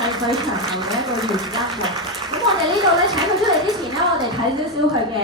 細水長流嘅一個原因喎。咁我哋呢度咧請佢出嚟之前咧，我哋睇少少佢嘅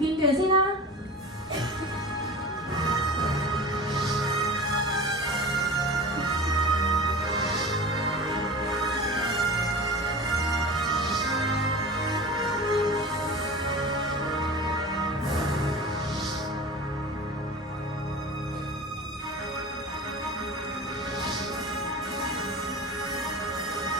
片段先啦。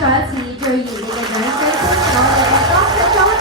再一次最熱烈嘅掌聲，歡迎我哋嘅 Dr. Chang。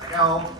大家好。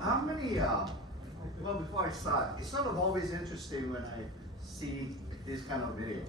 How many? Well, before I start, it's sort of always interesting when I see this kind of video.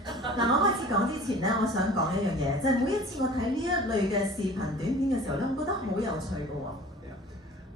嗱，我開始講之前咧，我想講一樣嘢，就係每一次我睇呢一類嘅視頻短片嘅時候咧，我覺得好有趣嘅喎。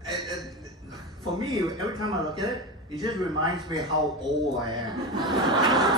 And for me, every time I look at it, it just reminds me how old I am. 每一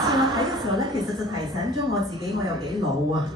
次我睇嘅時候咧，其實就提醒咗我自己我有幾老啊。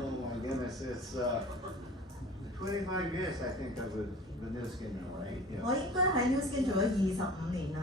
Oh my goodness, it's 25 years I think of the NUSKIN, right? Yeah. 我應該喺 NUSKIN 做咗25年啦。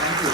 Thank you.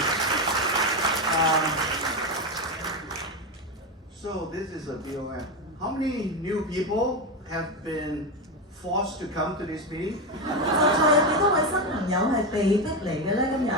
So this is a BOM. How many new people have been forced to come to this meeting? 實在有幾多位新朋友係被逼嚟嘅咧？今日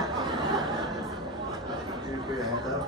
Can you put your hand up?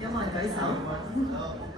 有冇人舉手？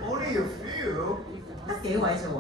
Only a few. 得幾位啫喎。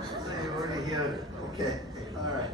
So you're already here. Okay. All right.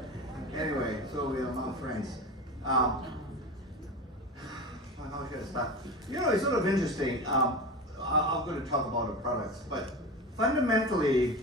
Anyway, so we are among friends. How should I start? You know, it's sort of interesting. I'm going to talk about the products, but fundamentally,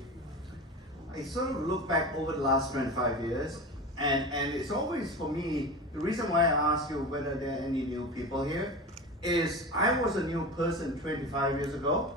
I sort of look back over the last 25 years, and it's always for me, the reason why I ask you whether there are any new people here is I was a new person 25 years ago,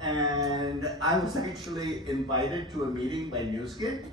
and I was actually invited to a meeting by NUSKIN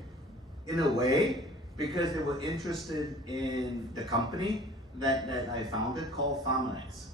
in a way because they were interested in the company that I founded called EmpowerME.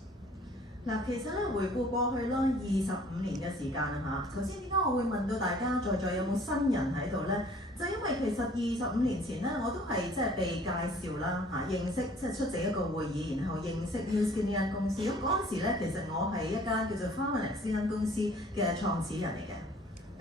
嗱，其實咧回顧過去啦25年嘅時間啦嚇，頭先點解我會問到大家在有冇新人喺度咧？就因為其實25年前咧，我都係即係被介紹啦嚇，認識即係出席一個會議，然後認識 NUSKIN 呢間公司。咁嗰陣時咧，其實我係一間叫做 EmpowerME 呢間公司嘅創始人嚟嘅。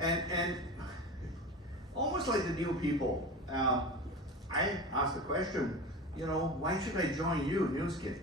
And almost like the new people, I asked the question, you know, why should I join you, NUSKIN?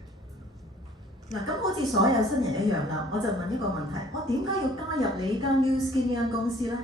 嗱，咁好似所有新人一樣啦，我就問一個問題：我點解要加入你間 NUSKIN 呢間公司咧？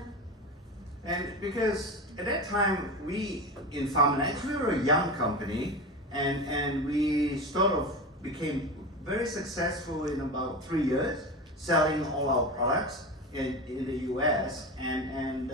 And because at that time, we in EmpowerME, we were a young company, and we sort of became very successful in about 3 years, selling all our products in the US, and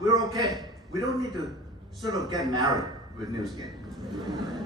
we're okay. We don't need to sort of get married with NUSKIN.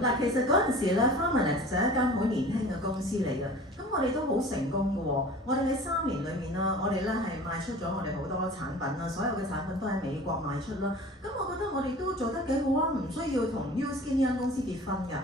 嗱，其實嗰陣時咧 ，EmpowerME 就係一間好年輕嘅公司嚟嘅，咁我哋都好成功嘅喎。我哋喺3年裏面啦，我哋咧係賣出咗我哋好多產品啦，所有嘅產品都喺美國賣出啦。咁我覺得我哋都做得幾好啊，唔需要同 NUSKIN 呢間公司結婚㗎。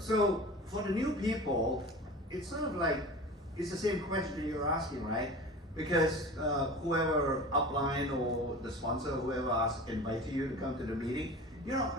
So for the new people, it's sort of like it's the same question you're asking, right? Because whoever upline or the sponsor, whoever invited you to come to the meeting, you know,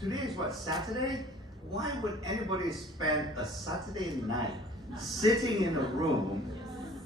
today is what, Saturday? Why would anybody spend a Saturday night sitting in a room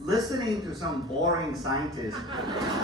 listening to some boring scientist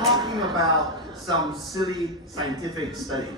talking about some silly scientific study?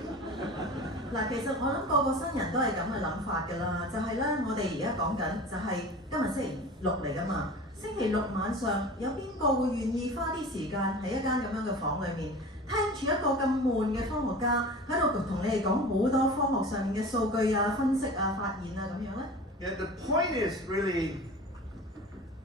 嗱，其實我諗個個新人都係咁嘅諗法㗎啦，就係咧，我哋而家講緊就係今日星期6嚟㗎嘛。星期六晚上有邊個會願意花啲時間喺一間咁樣嘅房裏面，聽住一個咁悶嘅科學家喺度同你哋講好多科學上面嘅數據啊、分析啊、發現啊咁樣呢？ Yeah, the point is really,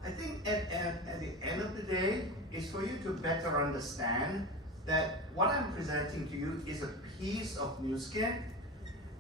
I think at the end of the day, is for you to better understand that what I'm presenting to you is a piece of NUSKIN,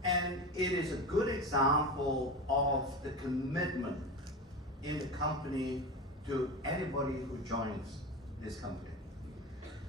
and it is a good example of the commitment in the company to anybody who joins this company.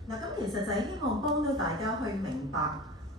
嗱，咁其實就係希望幫到大家去明白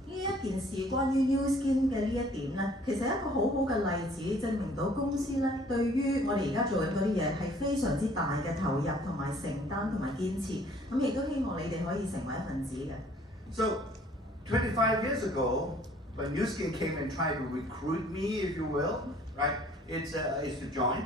呢一件事關於 NUSKIN 嘅呢一點咧，其實係一個好好嘅例子，證明到公司咧對於我哋而家做緊嗰啲嘢係非常之大嘅投入同埋承擔同埋堅持，咁亦都希望你哋可以成為一份子嘅。So, 25 years ago, when NUSKIN came and tried to recruit me, if you will, right? It's to join,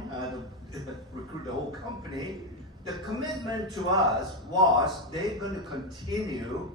recruit the whole company. The commitment to us was they're going to continue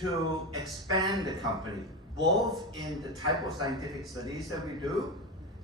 to expand the company, both in the type of scientific studies that we do,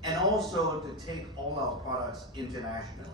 and also to take all our products internationally.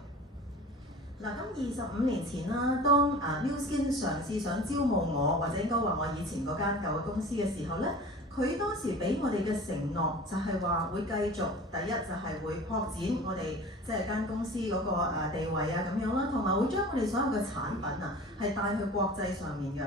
嗱，咁25年前啦，當NUSKIN 嘗試想招募我，或者應該話我以前嗰間舊嘅公司嘅時候咧，佢當時俾我哋嘅承諾就係話會繼續，第一就係會擴展我哋即係間公司嗰個地位啊咁樣啦，同埋會將我哋所有嘅產品啊係帶去國際上面嘅。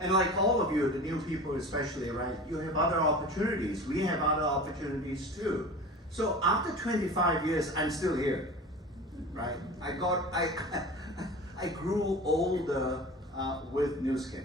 And like all of you, the new people especially, right? You have other opportunities. We have other opportunities too. So after 25 years, I'm still here, right? I grew older with NUSKIN.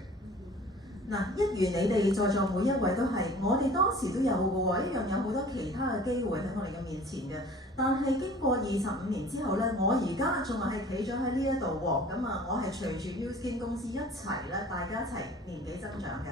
嗱，一如你哋在座每一位都係，我哋當時都有嘅喎，一樣有好多其他嘅機會喺我哋嘅面前嘅。但係經過25年之後咧，我而家仲係企咗喺呢一度喎，咁我係隨住 NUSKIN 公司一齊咧，大家一齊年紀增長嘅。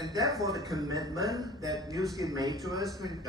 And therefore, the commitment that NUSKIN made to us in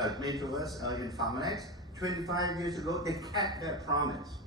PharmaNext 25 years ago, they kept their promise.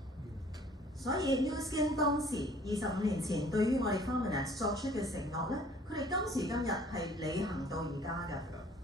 所以 NUSKIN 當時25年前對於我哋 PharmaNext 作出嘅承諾咧，佢哋今時今日係履行到而家嘅。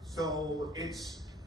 So it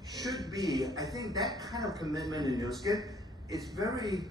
should be, I think that kind of commitment in NUSKIN is very,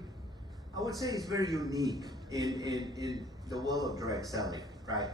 I would say it's very unique in the world of direct selling, right?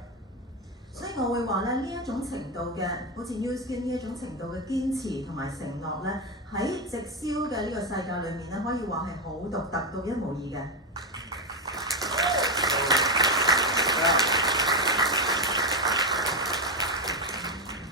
所以我會話咧，呢一種程度嘅，好似 NUSKIN 呢一種程度嘅堅持同埋承諾咧，喺直銷嘅呢個世界裏面咧，可以話係好獨特、獨一無二嘅。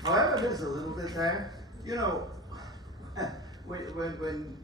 However, there's a little bit there. You know, when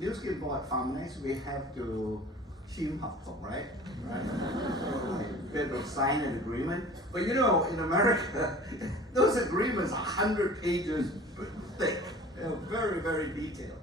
NUSKIN bought PharmaNext, we have to team up, right? So we had to sign an agreement. But you know, in America, those agreements are 100 pages thick. They're very, very detailed.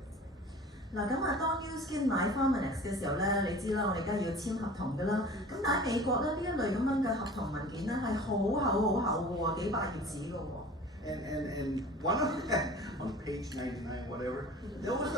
嗱咁當 NUSKIN 買 PharmaNext 嘅時候咧，你知啦，我哋梗係要簽合同㗎啦。咁但喺美國咧，呢一類咁樣嘅合同文件咧係好厚好厚嘅喎，幾百頁紙嘅喎。And one of them, on page 99, whatever, there was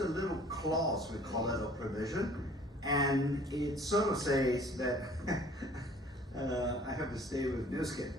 a little clause, we call it a provision, and it sort of says that I have to stay with NUSKIN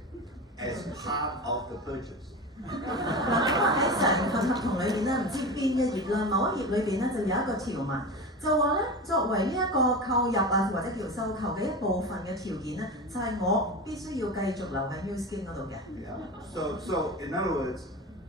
as part of the purchase. 嗱喺成份合同裏邊咧，唔知邊一頁啦，某一頁裏邊咧就有一個條文，就話咧作為呢一個購入啊或者叫收購嘅一部分嘅條件咧，就係我必須要繼續留喺 NUSKIN 嗰度嘅。Yeah. So in other words,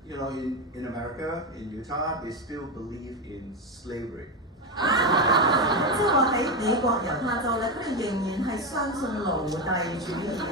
you know, in America, in Utah, they still believe in slavery. 即係話喺美國猶他州咧，佢哋仍然係相信奴隸主義嘅。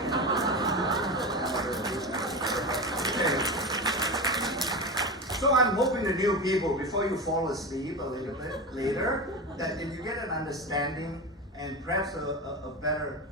So I'm hoping the new people, before you fall asleep a little bit later, that if you get an understanding and perhaps a better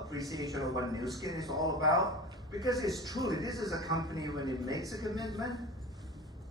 appreciation of what NUSKIN is all about, because this is a company when it makes a commitment,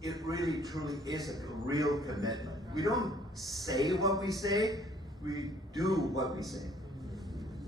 it really truly is a real commitment. We don't say what we say, we do what we say.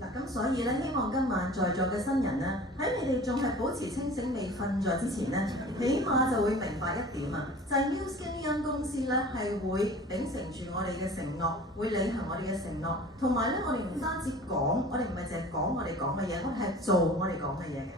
嗱咁所以咧，希望今晚在座嘅新人咧，喺你哋仲係保持清醒未瞓咗之前咧，起碼就會明白一點啊，就係 NUSKIN 呢間公司咧係會秉承住我哋嘅承諾，會履行我哋嘅承諾，同埋咧我哋唔單止講，我哋唔係淨係講我哋講嘅嘢，我哋係做我哋講嘅嘢嘅。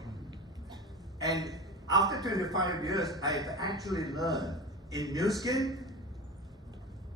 And after 25 years, I've actually learned in NUSKIN,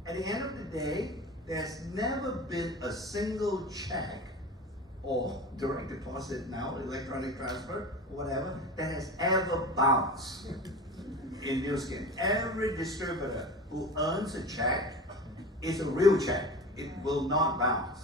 at the end of the day, there's never been a single check or direct deposit now, electronic transfer, whatever, that has ever bounced in NUSKIN. Every distributor who earns a check is a real check. It will not bounce.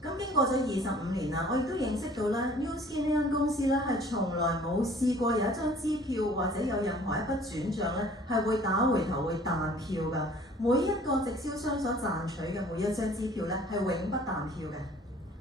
咁經過咗25年啦，我亦都認識到咧 NUSKIN 呢間公司咧係從來冇試過有一張支票或者有任何一筆轉帳咧係會打回頭會彈票㗎。每一個直銷商所賺取嘅每一張支票咧係永不彈票嘅。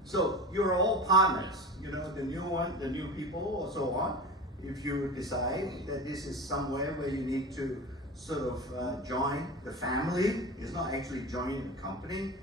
So you're all partners, you know, the new one, the new people, or so on. If you decide that this is somewhere where you need to sort of join the family, it's not actually joining the company.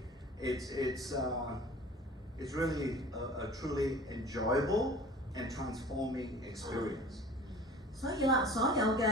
It's really a truly enjoyable and transforming experience. 所以啦，所有嘅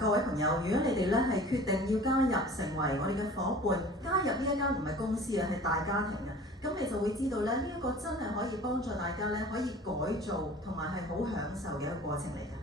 各位朋友，如果你哋咧係決定要加入成為我哋嘅伙伴，加入呢一間唔係公司啊，係大家庭啊，咁你就會知道咧，呢一個真係可以幫助大家咧，可以改造同埋係好享受嘅一個過程嚟嘅。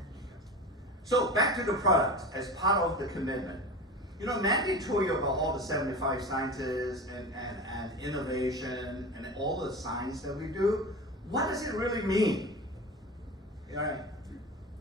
So back to the product as part of the commitment. You know, Mandy told you about all the 75 scientists and innovation and all the science that we do. What does it really mean? Right.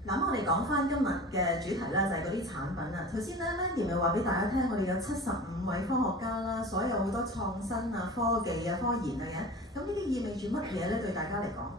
嗱，我哋講翻今日嘅主題啦，就係嗰啲產品啊。頭先咧 Mandy 咪話俾大家聽，我哋有75位科學家啦，所有好多創新啊、科技啊、科研啊嘅。咁呢啲意味住乜嘢咧？對大家嚟講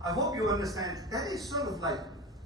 I hope you understand that is sort of like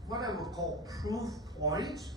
what I would call proof points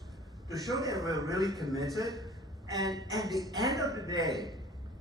to show that we're really committed. And at the end of the day,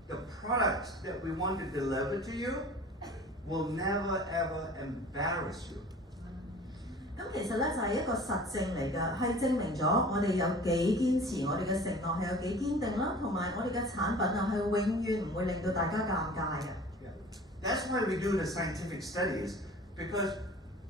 the products that we want to deliver to you will never ever embarrass you. 咁其實咧就係一個實證嚟㗎，係證明咗我哋有幾堅持，我哋嘅承諾係有幾堅定啦，同埋我哋嘅產品啊係永遠唔會令到大家尷尬嘅。Yeah. That's why we do the scientific studies, because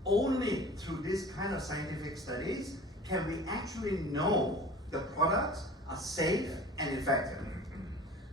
only through this kind of scientific studies can we actually know the products are safe and effective.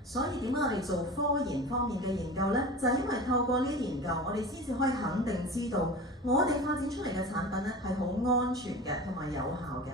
所以點解我哋做科研方面嘅研究呢？就係因為透過呢啲研究，我哋先至可以肯定知道我哋發展出嚟嘅產品咧係好安全嘅同埋有效嘅。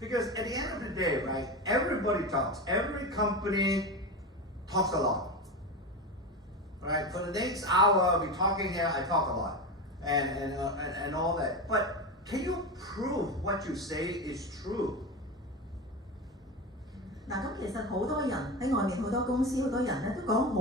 Because at the end of the day, right, everybody talks. Every company talks a lot. Right? For the next hour, I'll be talking here. I talk a lot, and all that. But can you prove what you say is true? 嗱，咁其實好多人喺外面，好多公司，好多人咧都講好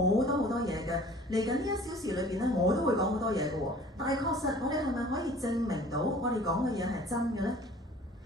多嘢嘅。嚟緊呢1小時裏邊咧，我都會講好多嘢嘅喎。但係確實，我哋係咪可以證明到我哋講嘅嘢係真嘅咧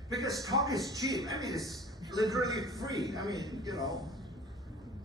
Because talk is cheap. I mean, it's literally free. I mean, you know,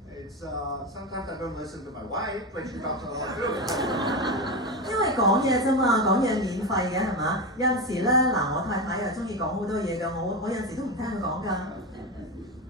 it's sometimes I don't listen to my wife, but she talks a lot too. 因為講嘢啫嘛，講嘢免費嘅係嘛？有陣時咧，嗱，我太太又中意講好多嘢㗎，我有陣時都唔聽佢講㗎。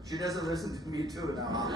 She doesn't listen to me too now.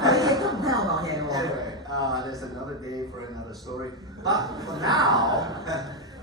佢亦都唔聽我講嘢嘅喎。Anyway, there's another day for another story. But for now,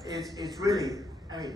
it's really, I mean,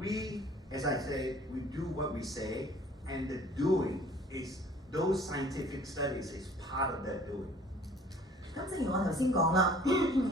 we, as I say, we do what we say, and the doing is those scientific studies is part of that doing. 咁正如我頭先講啦，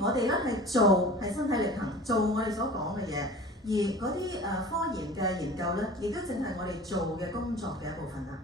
我哋咧係做係身體力行，做我哋所講嘅嘢，而嗰啲科研嘅研究咧，亦都正係我哋做嘅工作嘅一部分啦。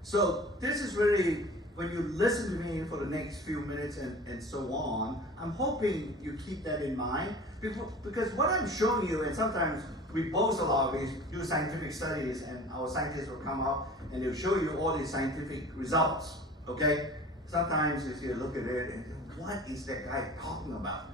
So this is really, when you listen to me for the next few minutes and so on, I'm hoping you keep that in mind, because what I'm showing you, and sometimes we boast a lot, we do scientific studies and our scientists will come up and they'll show you all these scientific results, okay? Sometimes you look at it and what is that guy talking about?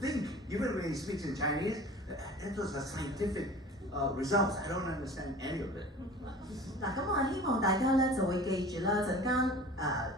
Think, even when he speaks in Chinese, that was a scientific results. I don't understand any of it. 嗱，咁我希望大家咧就會記住啦，陣間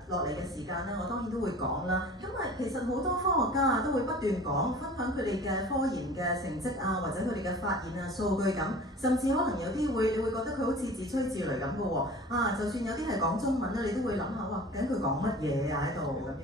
落嚟嘅時間咧，我當然都會講啦。因為其實好多科學家啊都會不斷講，分享佢哋嘅科研嘅成績啊，或者佢哋嘅發現啊、數據咁，甚至可能有啲你會覺得佢好似自吹自擂咁嘅喎。啊，就算有啲係講中文咧，你都會諗下，哇，究竟佢講乜嘢啊喺度咁樣。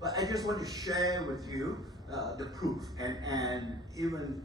But I just want to share with you the proof, and even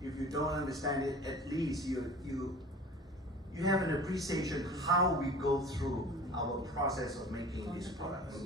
if you don't understand it, at least you have an appreciation how we go through our process of making these products.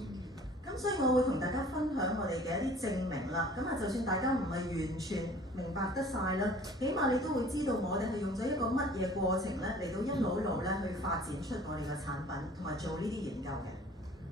咁所以我會同大家分享我哋嘅一啲證明啦。咁啊，就算大家唔係完全明白得晒啦，起碼你都會知道我哋係用咗一個乜嘢過程咧嚟到一路咧去發展出我哋嘅產品，同埋做呢啲研究嘅。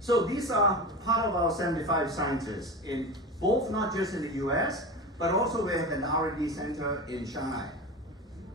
So these are part of our 75 scientists in both not just in the US, but also we have an R&D center in Shanghai.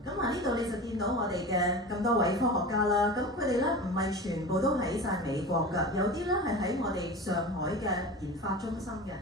咁呢度你就見到我哋嘅咁多位科學家啦，咁佢哋咧唔係全部都喺晒美國㗎，有啲咧係喺我哋上海嘅研發中心嘅。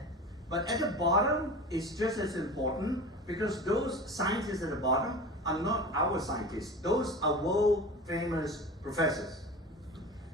But at the bottom is just as important because those scientists at the bottom are not our scientists. Those are world famous professors.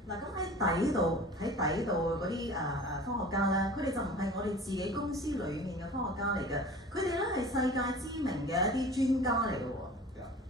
嗱，咁喺底度嗰啲科學家咧，佢哋就唔係我哋自己公司裡面嘅科學家嚟嘅，佢哋咧係世界知名嘅一啲專家嚟嘅喎。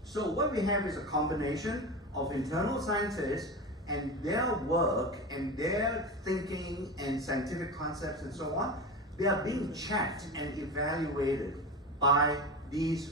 So what we have is a combination of internal scientists and their work and their thinking and scientific concepts and so on. They are being checked and evaluated by these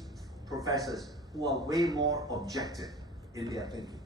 professors who are way more objective in their thinking.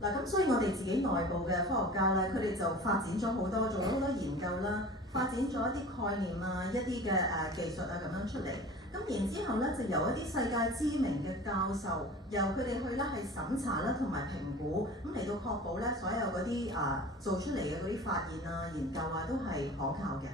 嗱，咁所以我哋自己內部嘅科學家咧，佢哋就發展咗好多，做咗好多研究啦，發展咗一啲概念啊、一啲嘅技術啊咁樣出嚟。咁然之後咧，就由一啲世界知名嘅教授，由佢哋去咧係審查啦同埋評估，咁嚟到確保咧所有嗰啲做出嚟嘅嗰啲發現啊、研究啊都係可靠嘅。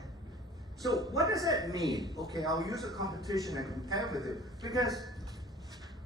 So what does that mean? Okay, I'll use a competition and compare with it because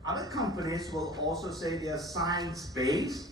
other companies will also say they are science-based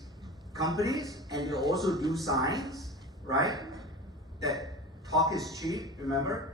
companies and they also do science, right? That talk is cheap, remember?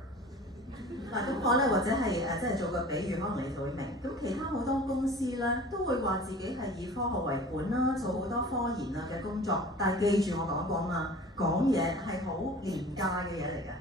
嗱，咁我咧或者係即係做個比喻，可能你就會明。咁其他好多公司咧都會話自己係以科學為本啦，做好多科研啊嘅工作。但係記住我講過嘛，講嘢係好廉價嘅嘢嚟嘅。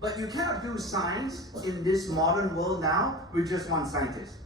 But you cannot do science in this modern world now with just one scientist.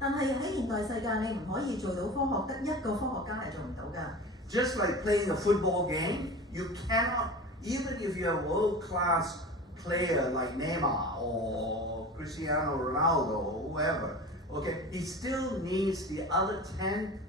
但係喺現代世界，你唔可以做到科學，得一個科學家係做唔到㗎。Just like playing a football game, you cannot, even if you're a world-class player like Neymar or Cristiano Ronaldo or whoever, okay, he still needs the other 10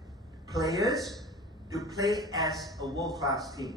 players to play as a world-class team.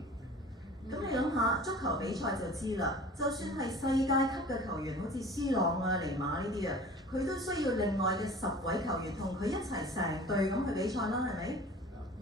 咁你諗下，足球比賽就知啦。就算係世界級嘅球員，好似 C 朗啊、尼馬呢啲啊，佢都需要另外嘅10位球員同佢一齊成隊咁去比賽啦，係咪？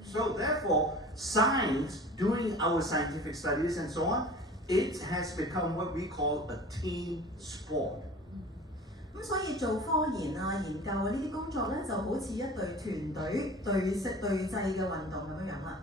So therefore, science, doing our scientific studies and so on, it has become what we call a team sport. 咁所以做科研啊、研究啊呢啲工作咧，就好似一隊團隊對制嘅運動咁樣啦。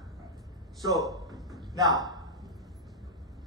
So now,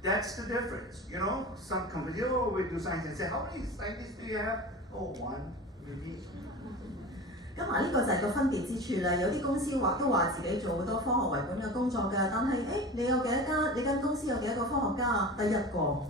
that's the difference. You know, some companies, oh, we do science and say, how many scientists do you have? Oh, one, maybe. 咁呢個就係個分別之處啦。有啲公司都話自己做好多科學為本嘅工作㗎，但係你有幾多間？你間公司有幾多個科學家啊？得一個。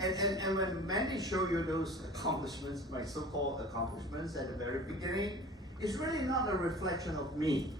And when Mandy showed you those accomplishments, my so-called accomplishments at the very beginning, it's really not a reflection of me.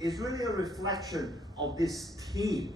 It's really a reflection of this team.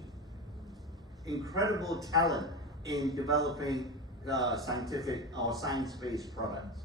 Incredible talent in developing scientific or science-based products.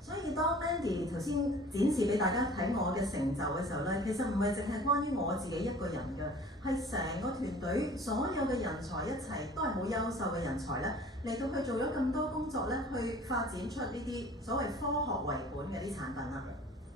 所以當 Mandy 頭先展示俾大家睇我嘅成就嘅時候咧，其實唔係淨係關於我自己一個人嘅，係成個團隊所有嘅人才一齊都係好優秀嘅人才咧，嚟到去做咗咁多工作咧，去發展出呢啲所謂科學為本嘅啲產品啦。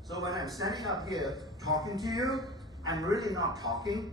So when I'm standing up here talking to you, I'm really not talking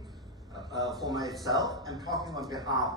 for myself. I'm talking on behalf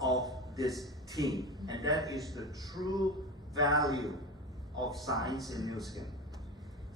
of this team, and that is the true value of science in NUSKIN.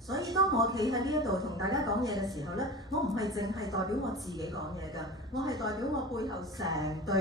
所以當我企喺呢一度同大家講嘢嘅時候咧，我唔係淨係代表我自己講嘢㗎，我係代表我背後成個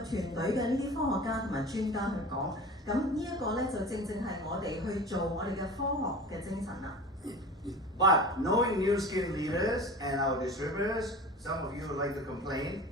團隊嘅呢啲科學家同埋專家去講。咁呢一個咧就正係我哋去做我哋嘅科學嘅精神啦。But knowing NUSKIN leaders and our distributors, some of you like to complain.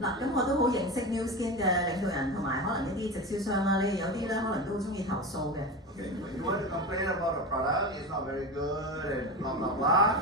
嗱，咁我都好認識 NUSKIN 嘅領導人同埋可能一啲直銷商啦，你哋有啲咧可能都好中意投訴嘅。Okay, when you want to complain about a product, it's not very good and blah blah blah.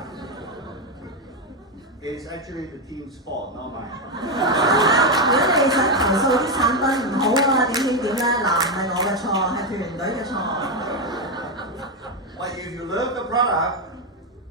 It's actually the team's fault, not mine. 如果你想投訴啲產品唔好啊，點咧？嗱，唔係我嘅錯，係團隊嘅錯。But if you love the product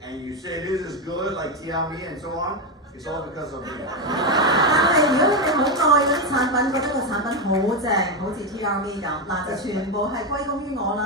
and you say this is good, like EmpowerME and so on, it's all because of me. 但係如果你好愛嗰啲產品，覺得個產品好正，好似 EmpowerME 咁，嗱就全部係歸功於我啦。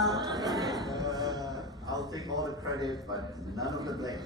I'll take all the credit, but none of the blame.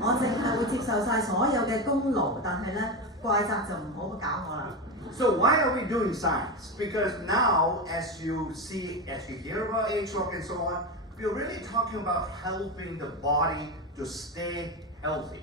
我淨係會接受晒所有嘅功勞，但係咧怪責就唔好搞我啦。So why are we doing science? Because now, as you see, as you hear about age lock and so on, we're really talking about helping the body to stay healthy.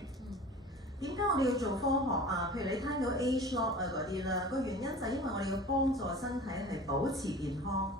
點解我哋要做科學啊？譬如你聽到 age lock 啊嗰啲啦，個原因就係因為我哋要幫助身體係保持健康。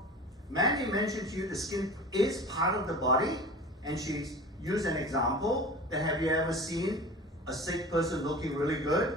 Mandy mentioned to you the skin is part of the body, and she used an example that have you ever seen a sick person looking really good?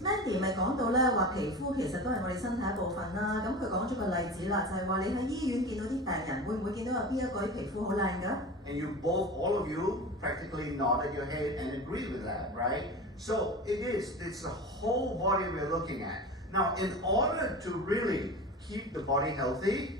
Mandy 咪講到咧話皮膚其實都係我哋身體一部分啦。咁佢講咗個例子啦，就係話你喺醫院見到啲病人，會唔會見到有邊一個啲皮膚好靚㗎？ And you both, all of you, practically nodded your head and agree with that, right? So it's the whole body we're looking at. Now, in order to really keep the body healthy,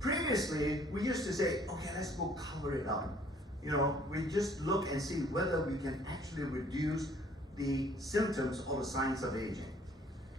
previously we used to say, okay, let's go cover it up. You know, we just look and see whether we can actually reduce the symptoms or the signs of aging.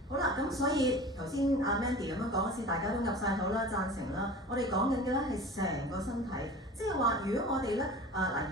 好啦，咁所以頭先阿 Mandy 咁樣講嗰時，大家都岌晒口啦，贊成啦。我哋講緊嘅咧係成個身體，即係話如果我哋咧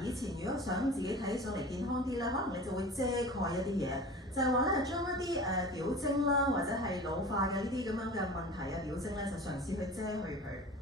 以前如果想自己睇上嚟健康啲咧，可能你就會遮蓋一啲嘢，就係話咧將一啲表徵啦，或者係老化嘅呢啲咁樣嘅問題啊表徵咧，就嘗試去遮去佢。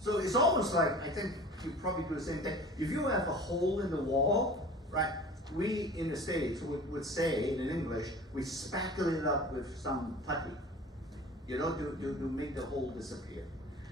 So it's almost like, I think you probably do the same thing. If you have a hole in the wall, right? We in the States would say in English, we spackle it up with some putty, you know, to make the hole disappear.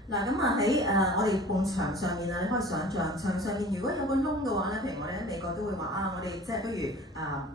嗱咁喺我哋埲牆上面啊，你可以想像牆上面如果有個窿嘅話咧，譬如我哋喺美國都會話啊，我哋即係不如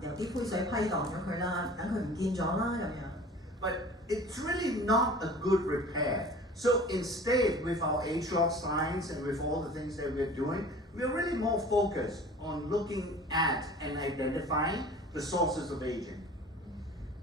由啲灰水批盪咗佢啦，等佢唔見咗啦咁樣。But it's really not a good repair. So instead, with our age lock science and with all the things that we're doing, we're really more focused on looking at and identifying the sources of aging.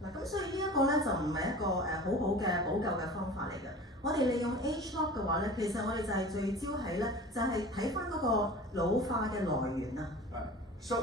嗱咁所以呢一個咧就唔係一個好好嘅補救嘅方法嚟嘅。我哋利用 age lock 嘅話咧，其實我哋就係聚焦喺咧，就係睇翻嗰個老化嘅來源啊。Right. So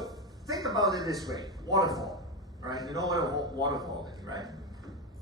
think about it this way: waterfall, right? You know what a waterfall is, right?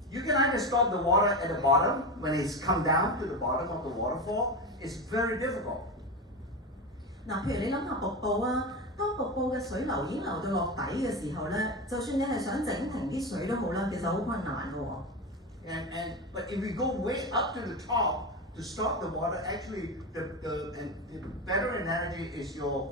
You can either stop the water at the bottom when it's come down to the bottom of the waterfall. It's very difficult. 嗱，譬如你諗下瀑布啊，當瀑布嘅水流已經流到落底嘅時候咧，就算你係想整停啲水都好啦，其實好困難嘅喎。But if we go way up to the top to stop the water, actually the better analogy is your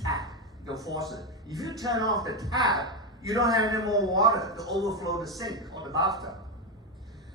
tap, your faucet. If you turn off the tap, you don't have any more water to overflow the sink or the bathtub.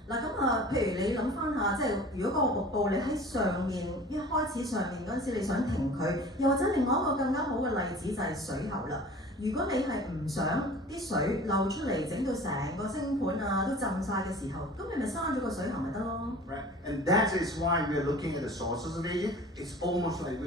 嗱咁譬如你諗翻下，即係如果個瀑布你喺上面一開始上面嗰陣時，你想停佢，又或者另外一個更加好嘅例子就係水喉啦。如果你係唔想啲水漏出嚟，整到成個星盤啊都浸晒嘅時候，咁你咪閂咗個水喉咪得咯。Right, and that is why we are looking at the sources of aging. It's almost like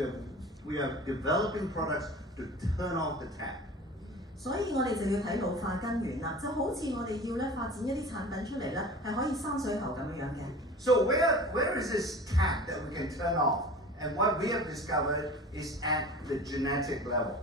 we are developing products to turn off the tap. 所以我哋就要睇老化根源啦，就好似我哋要咧發展一啲產品出嚟咧，係可以閂水喉咁樣嘅。So where is this tap that we can turn off? And what we have discovered is at the genetic level.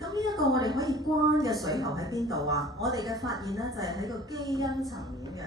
咁呢一個我哋可以關嘅水喉喺邊度啊？我哋嘅發現咧就係喺個基因層面嘅。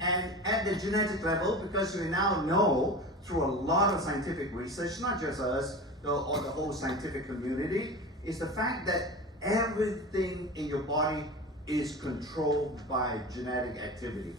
And at the genetic level, because we now know through a lot of scientific research, not just us or the whole scientific community, is the fact that everything in your body is controlled by genetic activity.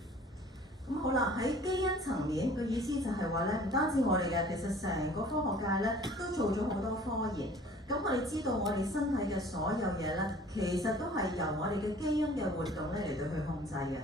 咁好啦，喺基因層面嘅意思就係話咧，唔單止我哋嘅，其實成個科學界咧都做咗好多科研。咁我哋知道我哋身體嘅所有嘢咧，其實都係由我哋嘅基因嘅活動咧嚟到去控制嘅。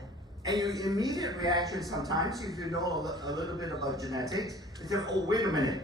And your immediate reaction sometimes, if you know a little bit about genetics, is that, oh, wait a minute,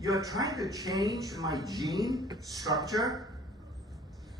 you're trying to change my gene structure?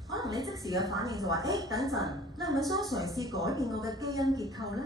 可能你即時嘅反應就話：等陣，你係咪想嘗試改變我嘅基因結構咧？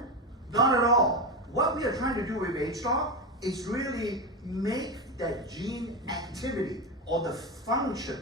Not at all. What we are trying to do with age lock is really make that gene activity or the function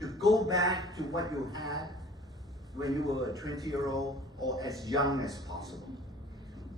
to go back to what you had when you were a 20-year-old or as young as possible.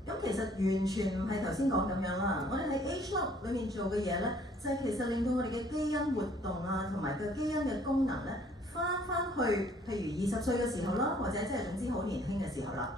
咁其實完全唔係頭先講咁樣啦。我哋喺 age lock 裏面做嘅嘢咧，就係其實令到我哋嘅基因活動啊，同埋個基因嘅功能咧，翻去譬如20歲嘅時候啦，或者即係總之好年輕嘅時候啦。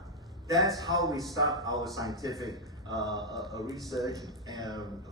That's how we start our scientific research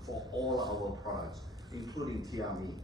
for all our products, including TRME.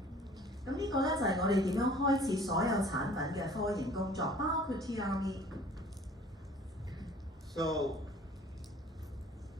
咁呢個咧就係我哋點樣開始所有產品嘅科研工作，包括 TRV。So,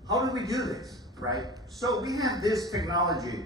how do we do this, right? So we have this technology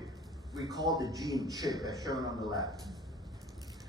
we call the gene chip, as shown on the left.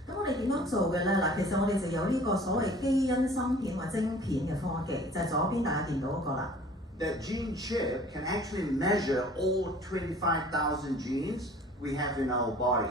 咁我哋點樣做嘅咧？嗱，其實我哋就有呢個所謂基因芯片或晶片嘅科技，就係左邊大家見到嗰個啦。That gene chip can actually measure all 25,000 genes we have in our body,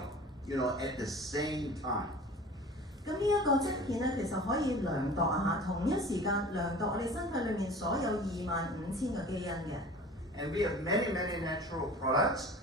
at the same time. 咁呢一個晶片咧，其實可以量度同一時間量度我哋身體裏面所有25,000個基因嘅。And we have many, many natural products.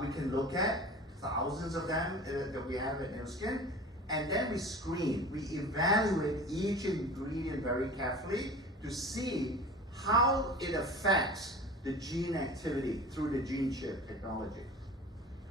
We can look at thousands of them that we have at NUSKIN, and then we screen. We evaluate each ingredient very carefully to see how it affects the gene activity through the gene chip technology.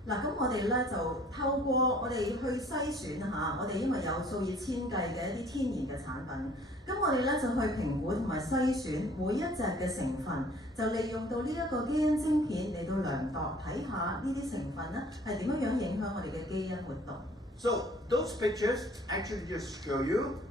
嗱，咁我哋咧就透過我哋去篩選我哋因為有數以千計嘅一啲天然嘅產品，咁我哋咧就去評估同埋篩選每一隻嘅成分，就利用到呢一個基因晶片嚟到量度，睇下呢啲成分咧係點樣影響我哋嘅基因活動。So those pictures actually just show you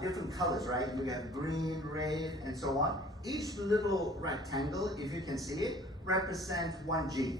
different colors, right? We have green, red, and so on. Each little rectangle, if you can see it, represents one gene.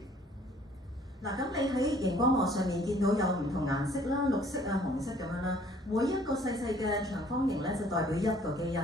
嗱，咁你喺熒光幕上面見到有唔同顏色啦，綠色紅色咁樣啦，每一個細細嘅長方形咧就代表一個基因。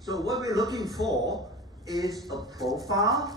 So what we're looking for is a profile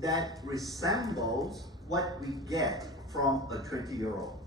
that resembles what we get from a 20-year-old.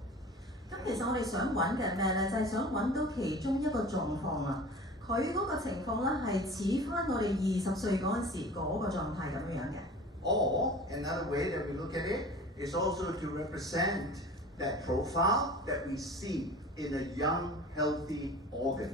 咁其實我哋想揾嘅咩咧？就係想揾到其中一個狀況啊，佢嗰個情況咧係似翻我哋20歲嗰陣時嗰個狀態咁樣嘅。Or another way that we look at it is also to represent that profile that we see in a young, healthy organ.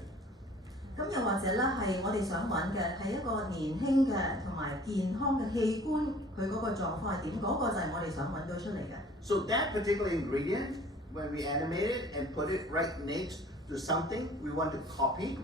咁又或者咧係我哋想揾嘅係一個年輕嘅同埋健康嘅器官，佢嗰個狀況係點？嗰個就係我哋想揾到出嚟嘅。So that particular ingredient, when we animate it and put it right next to something we want to copy,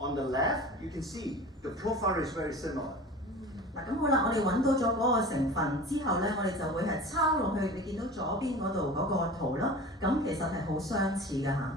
on the left, you can see the profile is very similar. 嗱，咁好啦，我哋揾到咗嗰個成分之後咧，我哋就會係抄落去，你見到左邊嗰度嗰個圖啦，咁其實係好相似嘅嚇。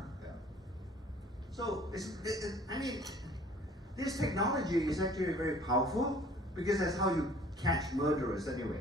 So, I mean, this technology is actually very powerful because that's how you catch murderers anyway.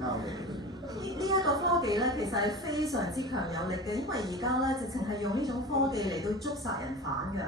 Nowadays. 呢一個科技咧，其實係非常之強有力嘅，因為而家咧直情係用呢種科技嚟到捉殺人犯㗎。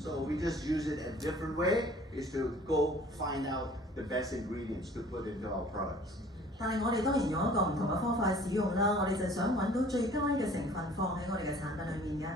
So we just use it a different way, is to go find out the best ingredients to put into our products. 但係我哋當然用一個唔同嘅方法去使用啦，我哋就想揾到最佳嘅成分放喺我哋嘅產品裏面嘅。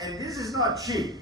And this is not cheap.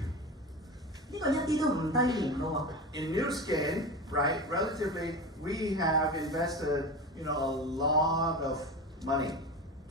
呢個一啲都唔低廉㗎喎。In NUSKIN, right, relatively, we have invested, a lot of money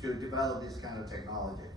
to develop this kind of technology.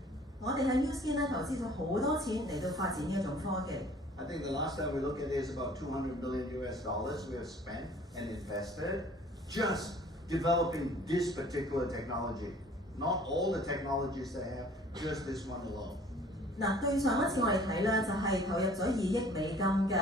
我哋喺 NUSKIN 咧投資咗好多錢嚟到發展呢一種科技。I think the last time we looked at it is about $200 million we have spent and invested just developing this particular technology. Not all the technologies they have, just this one alone. 嗱，對上一次我哋睇咧，就係投入咗2億美金嘅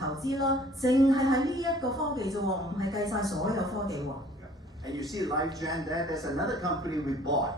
投資啦，淨係喺呢一個科技啫喎，唔係計晒所有科技喎。And you see LifeGen there, there's another company we bought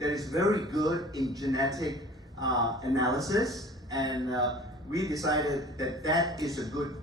that is very good in genetic analysis, and we decided that is a good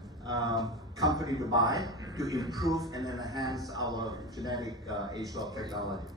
company to buy to improve and enhance our genetic age lock technology.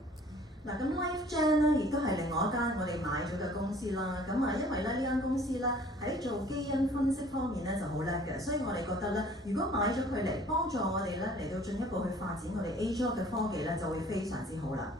嗱，咁 LifeGen 咧，亦都係另外一間我哋買咗嘅公司啦。咁因為咧呢間公司咧喺做基因分析方面咧就好叻嘅，所以我哋覺得咧，如果買咗佢嚟幫助我哋咧嚟到進一步去發展我哋 age lock 嘅科技咧，就會非常之好啦。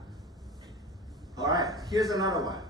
All right, here's another one.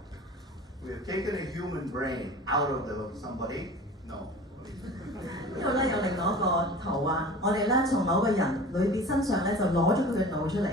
We have taken a human brain out of somebody. No. 呢度咧有另外一個圖啊，我哋咧從某個人裏邊身上咧就攞咗佢嘅腦出嚟。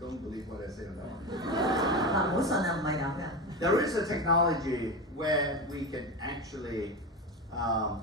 Don't believe what I say on that one. 嗱，唔好信啊，唔係咁嘅。There is a technology where we can actually, how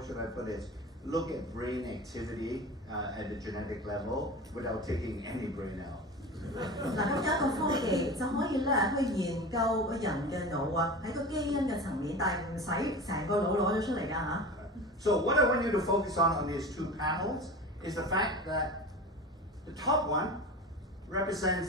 should I put it, look at brain activity at the genetic level without taking any brain out. 嗱，咁有一個科技就可以咧去研究個人嘅腦啊，喺個基因嘅層面，但係唔使成個腦攞咗出嚟㗎嚇。So what I want you to focus on these two panels is the fact that the top one represents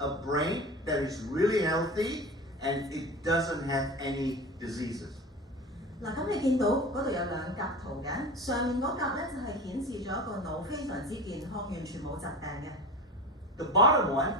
a brain that is really healthy and it doesn't have any diseases. 嗱，咁你見到嗰度有兩格圖嘅，上面嗰格咧就係顯示咗一個腦非常之健康，完全冇疾病嘅。The bottom one,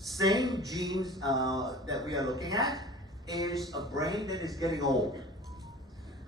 same genes that we are looking at, is a brain that is getting old.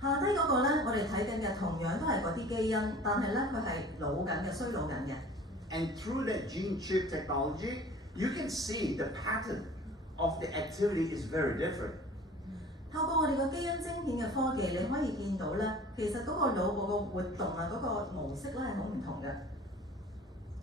下低嗰個咧，我哋睇緊嘅同樣都係嗰啲基因，但係咧佢係老緊嘅，衰老緊嘅。And through that gene chip technology, you can see the pattern of the activity is very different. 透過我哋個基因晶片嘅科技，你可以見到咧，其實嗰個腦部個活動啊，嗰個模式咧係好唔同嘅。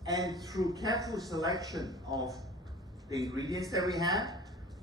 And through careful selection of the ingredients that we have,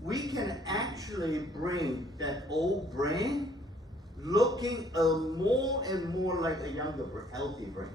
we can actually bring that old brain looking more and more like a younger, healthy brain.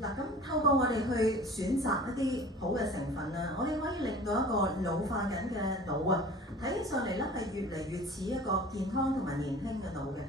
嗱，咁透過我哋去選擇一啲好嘅成分啊，我哋可以令到一個老化緊嘅腦啊，睇起上嚟咧係越嚟越似一個健康同埋年輕嘅腦嘅。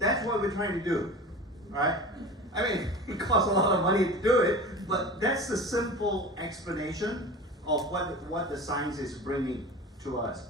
That's what we're trying to do, right? I mean, it costs a lot of money to do it, but that's the simple explanation of what the science is bringing to us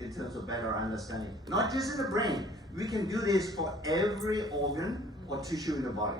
in terms of better understanding. Not just in the brain, we can do this for every organ or tissue in the body.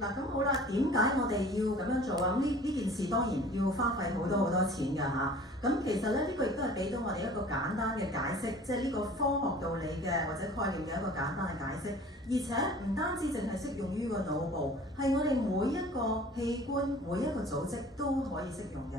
嗱，咁好啦，點解我哋要咁樣做啊？咁呢件事當然要花費好多錢㗎嚇。咁其實咧，呢個亦都係俾到我哋一個簡單嘅解釋，即係呢個科學道理嘅或者概念嘅一個簡單嘅解釋。而且唔單止淨係適用於個腦部，係我哋每一個器官、每一個組織都可以適用嘅。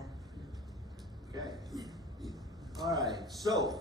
Okay. All right. So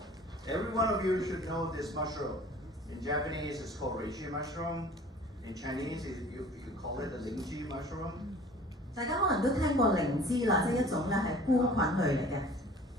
every one of you should know this mushroom. In Japanese, it's called reishi mushroom. In Chinese, you call it the lingji mushroom. 大家可能都聽過靈芝啦，即係一種咧係菇菌類嚟嘅。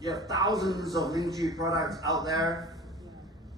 You have thousands of lingji products out there.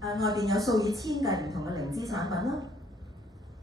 外邊有數以千計唔同嘅靈芝產品啦。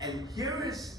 And here is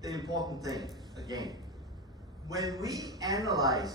the important thing again. When we analyze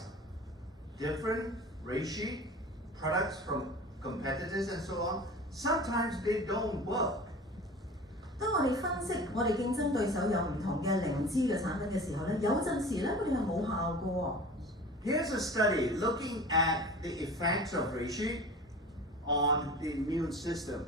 different reishi products from competitors and so on, sometimes they don't work. 當我哋分析我哋競爭對手有唔同嘅靈芝嘅產品嘅時候咧，有陣時咧佢哋係冇效果。Here's a study looking at the effects of reishi on the immune system.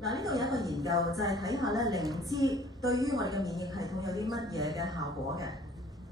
嗱，呢度有一個研究就係睇下咧靈芝對於我哋嘅免疫系統有啲乜嘢嘅效果嘅。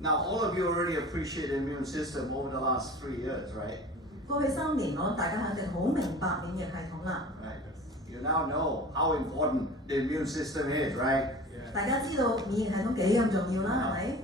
Now, all of you already appreciate the immune system over the last 3 years, right? 過去3年，我大家肯定好明白免疫系統啦。Right. You now know how important the immune system is, right? 大家知道免疫系統幾咁重要啦，係咪？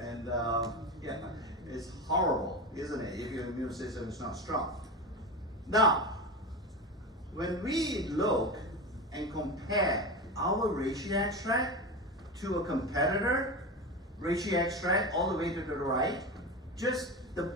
And yeah, it's horrible, isn't it, if your immune system is not strong. Now, when we look and compare our reishi extract to a competitor reishi extract all the way to the right, just the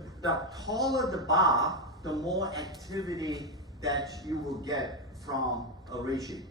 taller the bar, the more activity that you will get from a reishi.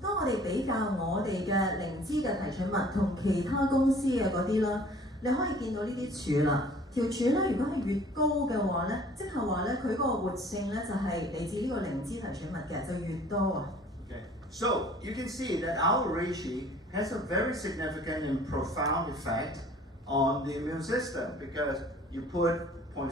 當我哋比較我哋嘅靈芝嘅提取物同其他公司嘅嗰啲啦，你可以見到呢啲柱啦。條柱咧，如果係越高嘅話咧，即係話咧佢嗰個活性咧就係嚟自呢個靈芝提取物嘅，就越多啊。Okay. So you can see that our reishi has a very significant and profound effect on the immune system because you put 0.5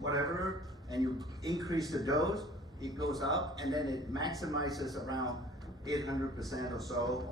whatever and you increase the dose, it goes up and then it maximizes around 800% or so,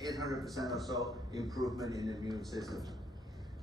800% or so improvement in the immune system.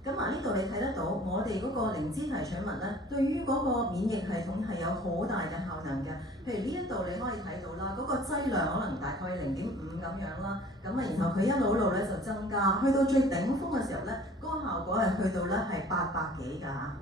咁呢度你睇得到，我哋嗰個靈芝提取物咧，對於嗰個免疫系統係有好大嘅效能嘅。譬如呢一度你可以睇到啦，嗰個劑量可能大概0.5咁樣啦，咁然後佢一路咧就增加，去到最頂峰嘅時候咧，嗰個效果係去到咧係800幾㗎嚇。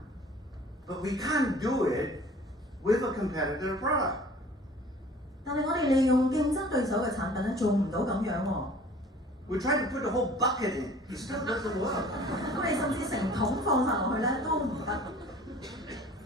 But we can't do it with a competitor product. 但係我哋利用競爭對手嘅產品咧，做唔到咁樣喎。We try to put the whole bucket in, it still doesn't work. 我哋甚至成桶放晒落去咧都唔得。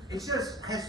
It just has,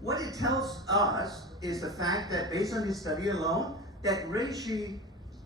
what it tells us is the fact that based on this study alone, that reishi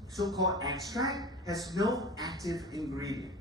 so-called extract has no active ingredients.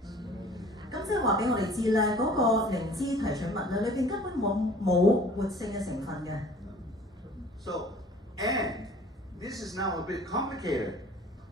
咁即係話俾我哋知咧，嗰個靈芝提取物咧，裏邊根本冇活性嘅成分嘅。So, and this is now a bit complicated.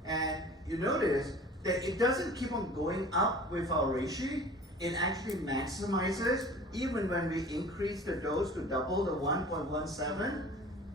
And you notice that it doesn't keep on going up with our reishi, it actually maximizes even when we increase the dose to double the 1.17,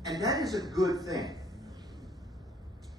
and that is a good thing.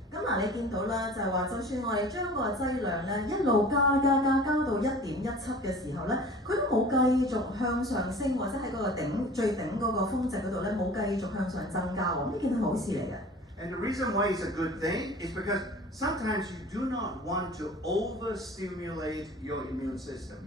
咁嗱，你見到啦，就係話，就算我哋將個劑量咧一路加到1.17嘅時候咧，佢都冇繼續向上升，或者喺嗰個最頂嗰個峰值嗰度咧冇繼續向上增加喎，呢件係好事嚟嘅。And the reason why it's a good thing is because sometimes you do not want to overstimulate your immune system.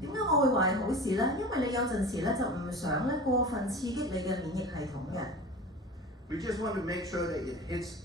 點解我會話係好事咧？因為你有陣時咧就唔想咧過分刺激你嘅免疫系統嘅。We just want to make sure that it hits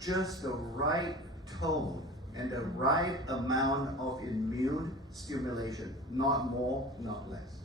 just the right tone and the right amount of immune stimulation, not more, not less.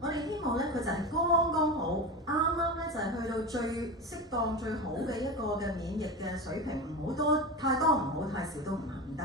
我哋希望咧佢就係剛剛好，啱咧就係去到最適當最好嘅一個嘅免疫嘅水平，唔好多太多，唔好太少都唔得。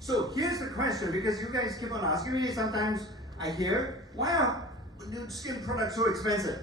So here's the question, because you guys keep on asking me, sometimes I hear, why are NUSKIN products so expensive?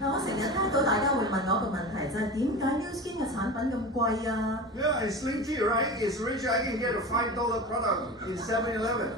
嗱，我成日聽到大家會問我一個問題，就係點解 NUSKIN 嘅產品咁貴啊？ Yeah, it's Slim Tea, right? It's rich. I can get a $5 product in 7-Eleven.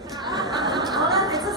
我咧喺71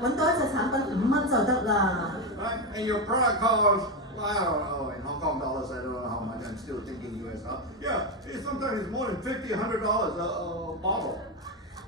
揾到一隻產品5蚊就得啦。Right? And your product costs, well, I don't know, in Hong Kong dollars, I don't know how much. I'm still thinking US dollars. Yeah, sometimes it's more than $50, $100 a bottle.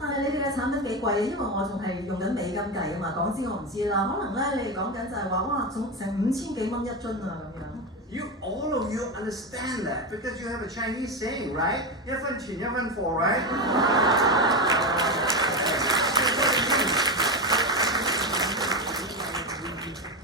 但係你哋嘅產品幾貴啊？因為我仲係用緊美金計啊嘛，港紙我唔知啦。可能咧你哋講緊就係話，哇，成5000幾蚊一樽啊咁樣。All of you understand that because you have a Chinese saying, right? 一分錢一分貨, right?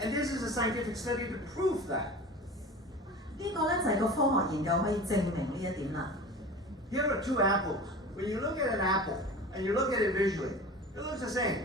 And this is a scientific study to prove that. 呢個咧就係個科學研究可以證明呢一點啦。Here are two apples. When you look at an apple and you look at it visually, it looks the same.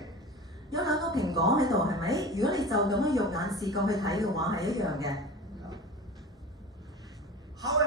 有兩個蘋果喺度，係咪？如果你就咁樣肉眼視覺去睇嘅話，係一樣嘅。How do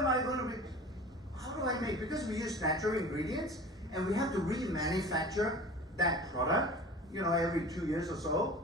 I make? Because we use natural ingredients and we have to remanufacture that product, every 2 years or so,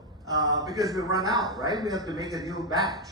because we run out, right? We have to make a new batch.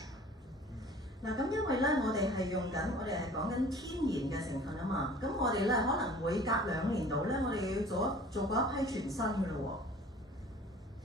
嗱，咁因為咧，我哋係講緊天然嘅成分啊嘛，咁我哋咧可能每隔2年度咧，我哋要做過一批全新嘅咯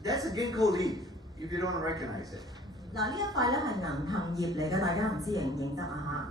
喎。That's a ginkgo leaf, if you don't recognize it. 嗱，呢一塊咧係銀杏葉嚟嘅，大家唔知認唔認得啊嚇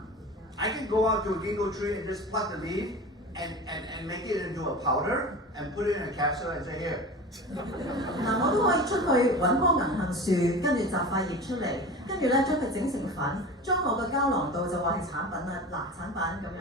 ？I can go out to a ginkgo tree and just pluck the leaf and make it into a powder and put it in a capsule and say here. 嗱，我都可以出去揾棵銀杏樹，跟住摘塊葉出嚟，跟住咧將佢整成粉，裝落個膠囊度就話係產品啦，嗱產品咁樣。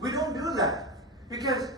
We don't do that because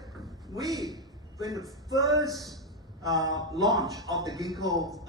when the first launch of the ginkgo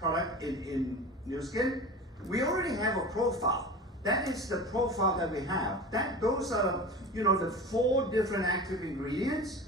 product in NUSKIN, we already have a profile. That is the profile that we have. Those are the 4 different active ingredients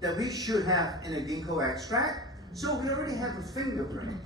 that we should have in a ginkgo extract, so we already have a fingerprint.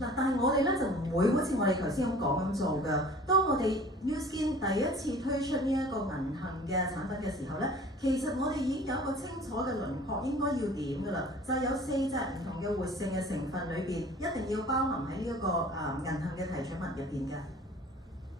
嗱，但係我哋咧就唔會好似我哋頭先咁講咁做㗎。當我哋 NUSKIN 第一次推出呢一個銀杏嘅產品嘅時候咧，其實我哋已經有一個清楚嘅輪廓應該要點㗎啦，就係有4隻唔同嘅活性嘅成分裏邊，一定要包含喺呢一個銀杏嘅提取物入邊嘅。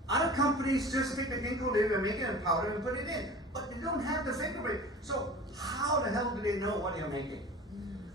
Other companies just take the ginkgo leaf and make it in powder and put it in, but they don't have the fingerprint. So how the hell do they know what they're making?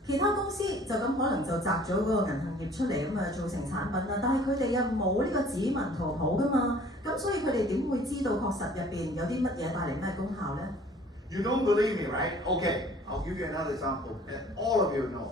其他公司就咁可能就摘咗嗰個銀杏葉出嚟咁啊做成產品啦，但係佢哋又冇呢個指紋圖譜㗎嘛，咁所以佢哋點會知道確實入邊有啲乜嘢帶嚟咩功效咧 ？You don't believe me, right? Okay, I'll give you another example, and all of you know.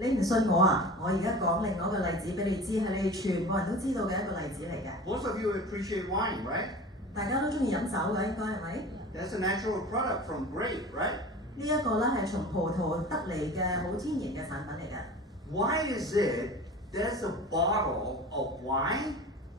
你唔信我啊？我而家講另外一個例子俾你知，係你哋全部人都知道嘅一個例子嚟嘅。Most of you appreciate wine, right? 大家都中意飲酒嘅，應該係咪 ？That's a natural product from grape, right? 呢一個咧係從葡萄得嚟嘅好天然嘅產品嚟嘅。Why is it there's a bottle of wine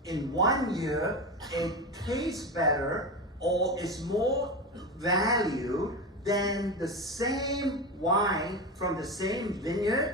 in 1 year it tastes better or is more value than the same wine from the same vineyard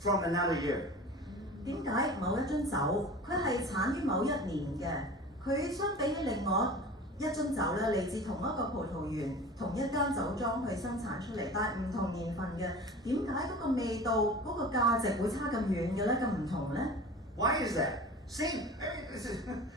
from another year? 點解某一樽酒佢係產於某一年嘅，佢相比起另外一樽酒咧嚟自同一個葡萄園、同一間酒莊去生產出嚟，但係唔同年份嘅，點解嗰個味道、嗰個價值會差咁遠嘅咧？咁唔同咧 ？Why is that? Same.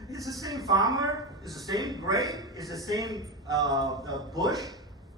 It's the same farmer. It's the same grape. It's the same bush.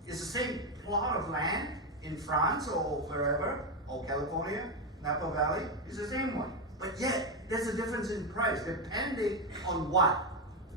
It's the same plot of land in France or wherever or California. Napa Valley is the same one. But yet, there's a difference in price depending on what?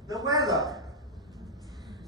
The weather.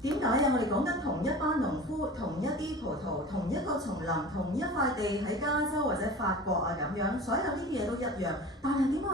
點解啊？我哋講緊同一班農夫、同一啲葡萄、同一個叢林、同一塊地喺加州或者法國啊咁樣，所有呢啲嘢都一樣，但係點解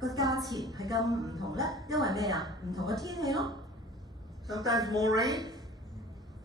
個價錢係咁唔同呢？因為咩啊？唔同嘅天氣咯。Sometimes more rain,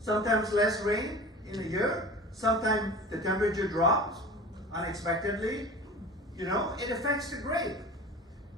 sometimes less rain in a year. Sometimes the temperature drops unexpectedly. You know, it affects the grape.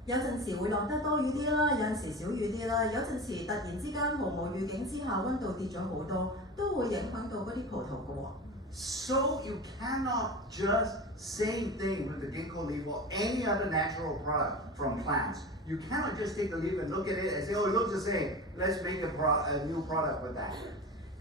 有陣時會落得多雨啲啦，有陣時少雨啲啦，有陣時突然之間毫無預警之下溫度跌咗好多，都會影響到嗰啲葡萄嘅喎。So you cannot just same thing with the ginkgo leaf or any other natural product from plants. You cannot just take the leaf and look at it and say, oh, it looks the same. Let's make a new product with that.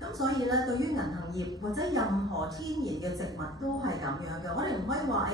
咁所以咧，對於銀杏葉或者任何天然嘅植物都係咁樣嘅。我哋唔可以話，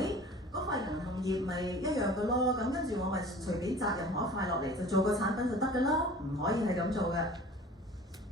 嗰塊銀杏葉咪一樣嘅咯，咁跟住我咪隨便摘任何一塊落嚟就做個產品就得㗎啦，唔可以係咁做嘅。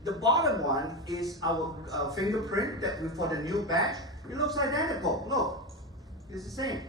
The bottom one is our fingerprint that we for the new batch. It looks identical. Look, it's the same.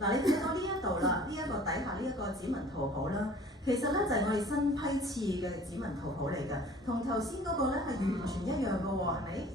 嗱，你睇到呢一度啦，呢一個底下呢一個指紋圖譜啦，其實咧就係我哋新批次嘅指紋圖譜嚟嘅，同頭先嗰個咧係完全一樣嘅喎，係咪？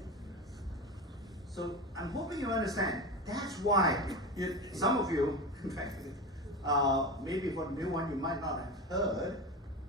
So I'm hoping you understand. That's why some of you, maybe for the new one, you might not have heard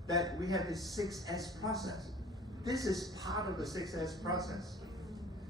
that we have this 6S process. This is part of the 6S process.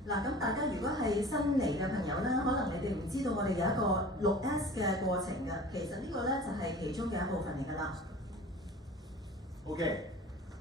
嗱，咁大家如果係新嚟嘅朋友咧，可能你哋唔知道我哋有一個6S 嘅過程嘅，其實呢個咧就係其中嘅一部分嚟㗎啦。Okay,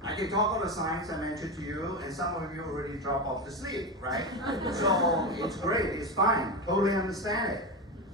I can talk about the science I mentioned to you, and some of you already drop off to sleep, right? So it's great, it's fine, totally understand it.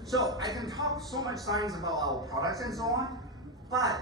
So I can talk so much science about our products and so on, but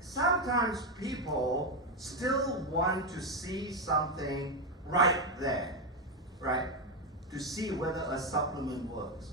sometimes people still want to see something right there, right? To see whether a supplement works.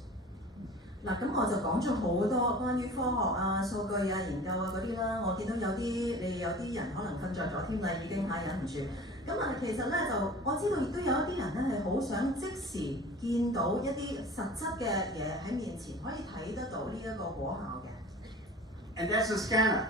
嗱，咁我就講咗好多關於科學啊、數據啊、研究啊嗰啲啦。我見到有啲人可能瞓着咗添啦，已經忍唔住。咁啊，其實咧就我知道亦都有一啲人咧係好想即時見到一啲實質嘅嘢喺面前，可以睇得到呢一個果效嘅。And that's a scanner.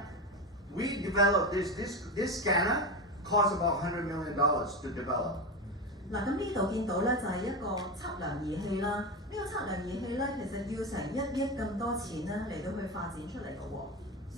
We developed this scanner cost about $100 million to develop. 嗱，咁呢度見到咧就係一個測量儀器啦。呢個測量儀器咧其實要成1億咁多錢咧嚟到去發展出嚟嘅喎。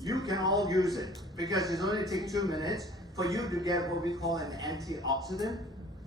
You can all use it because it only takes 2 minutes for you to get what we call an antioxidant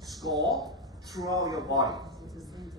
score throughout your body.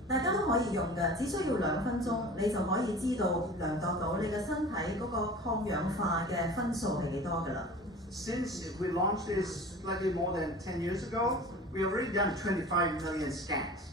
大家都可以用嘅，只需要2分鐘，你就可以知道量度到你嘅身體嗰個抗氧化嘅分數係幾多㗎啦。Since we launched this slightly more than 10 years ago, we have already done 25 million scans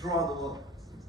throughout the world.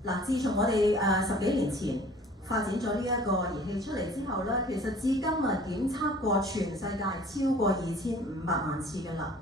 嗱，自從我哋10幾年前發展咗呢一個儀器出嚟之後咧，其實至今檢測過全世界超過2500萬次㗎啦。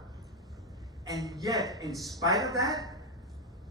And yet, in spite of that,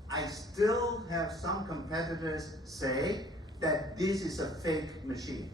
I still have some competitors say that this is a fake machine.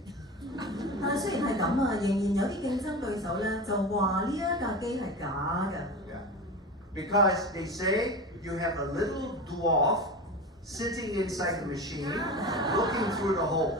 但係雖然係咁啊，仍然有啲競爭對手咧就話呢一架機係假嘅。Yeah. Because they say you have a little dwarf sitting inside the machine, looking through the hole.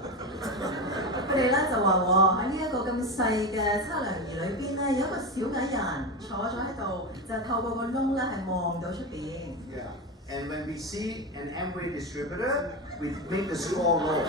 佢哋咧就話喎，喺呢一個咁細嘅測量儀裏邊咧，有一個小矮人坐咗喺度，就透過個窿咧係望到出邊。Yeah. And when we see an Amway distributor, we make the score roll.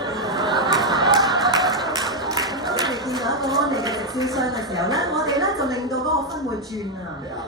當我哋見到一個安利嘅直銷商嘅時候咧，我哋咧就令到嗰個分會轉啊。Yeah.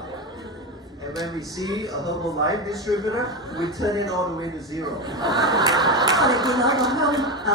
And when we see a Herbalife distributor, we turn it all the way to 0. 我哋見到一個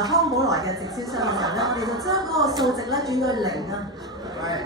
康寶萊嘅直銷商嘅時候咧，我哋就將嗰個數值咧轉到0啊。Right.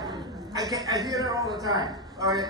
I hear it all the time. All right.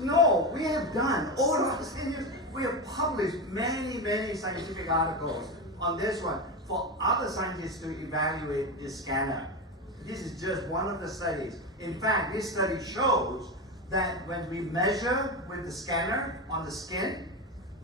No, we have done over the last 10 years. We have published many scientific articles on this one for other scientists to evaluate this scanner. This is just one of the studies. In fact, this study shows that when we measure with the scanner on the skin,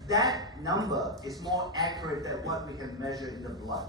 that number is more accurate than what we can measure in the blood.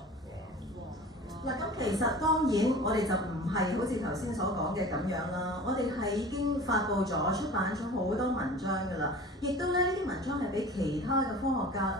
嗱，咁其實當然我哋就唔係好似頭先所講嘅咁樣啦，我哋係已經發布咗、出版咗好多文章㗎啦，亦都咧呢啲文章係俾其他嘅科學家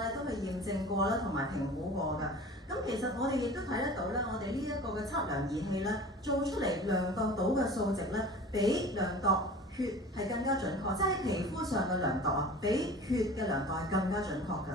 咧都係驗證過啦，同埋評估過㗎。咁咁其實我哋亦都睇得到咧，我哋呢一個嘅測量儀器咧，做出嚟量度到嘅數值咧，比量度血係更加準確，即係喺皮膚上嘅量度啊，比血嘅量度係更加準確㗎。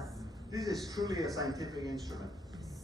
This is truly a scientific instrument.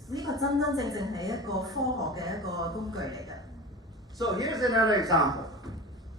呢個真真正正係一個科學嘅一個工具嚟嘅。So here's another example.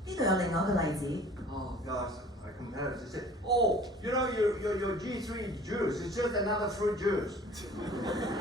呢度有另外一個例子。Oh gosh, our competitors say, oh, you know your G3 juice is just another fruit juice.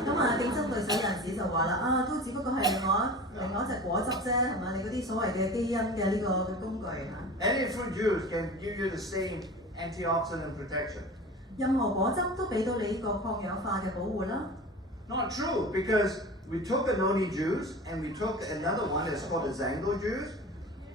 咁啊，競爭對手有陣時就話啦，都只不過係另外一隻果汁啫，係嘛？你嗰啲所謂嘅基因嘅呢個工具嚇。Any fruit juice can give you the same antioxidant protection. 任何果汁都俾到你呢個抗氧化嘅保護啦。Not true, because we took a noni juice and we took another one that's called a Zango juice,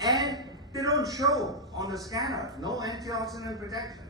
and they don't show on the scanner, no antioxidant protection.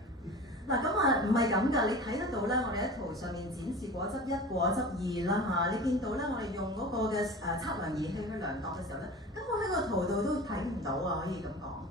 嗱咁啊，唔係咁㗎，你睇得到咧，我哋喺圖上面展示果汁1、果汁2啦嚇，你見到咧，我哋用嗰個嘅測量儀器去量度嘅時候咧，根本喺個圖度都睇唔到啊，可以咁講。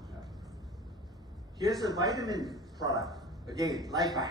Here's a vitamin product, again, LifePack,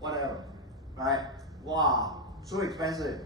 whatever, right? Wow, so expensive,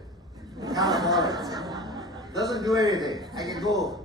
can't afford it. Doesn't do anything. I can go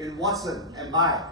in Watson and buy it.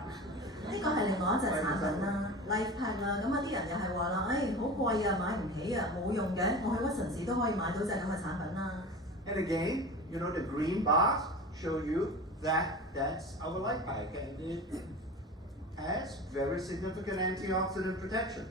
呢個係另外一隻產品啦 ，LifePack 啦，咁啊啲人又係話啦，好貴啊，買唔起啊，冇用嘅，我去屈臣氏都可以買到隻咁嘅產品啦。And again, you know, the green bars show you that that's our LifePack, and it has very significant antioxidant protection.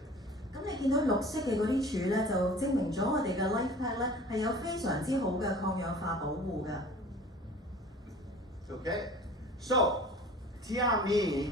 咁你見到綠色嘅嗰啲柱咧，就證明咗我哋嘅 LifePack 咧係有非常之好嘅抗氧化保護㗎。Okay, so EmpowerME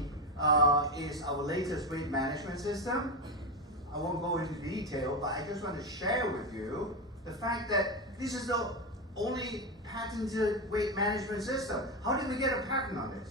is our latest weight management system. I won't go into detail, but I just want to share with you the fact that this is the only patented weight management system. How did we get a patent on this?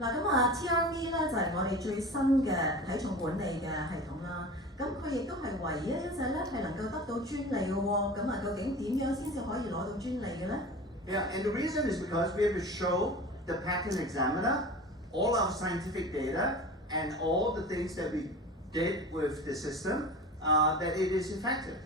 嗱咁啊，EmpowerME 咧就係我哋最新嘅體重管理嘅系統啦。咁佢亦都係唯一一隻咧係能夠得到專利嘅喎。咁啊，究竟點樣先至可以攞到專利嘅咧？ Yeah, and the reason is because we have to show the patent examiner all our scientific data and all the things that we did with the system that it is effective.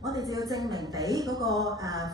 我哋就要證明俾嗰個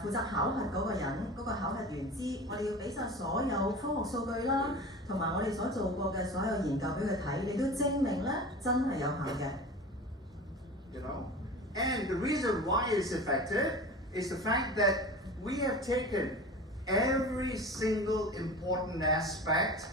負責考核嗰個人，嗰個考核員知，我哋要俾晒所有科學數據啦，同埋我哋所做過嘅所有研究俾佢睇，你都證明咧真係有效嘅。You know, and the reason why it's effective is the fact that we have taken every single important aspect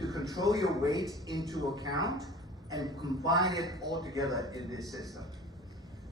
to control your weight into account and combine it all together in this system.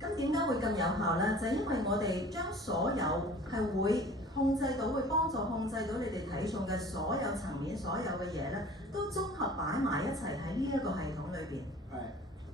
咁點解會咁有效咧？就係因為我哋將所有係會控制到，會幫助控制到你哋體重嘅所有層面、所有嘅嘢咧，都綜合擺埋一齊喺呢一個系統裏邊。Right.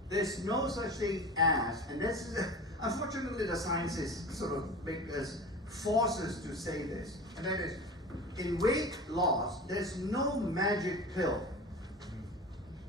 There's no such thing as, and this is, unfortunately, the scientists sort of make us force us to say this, and that is, in weight loss, there's no magic pill.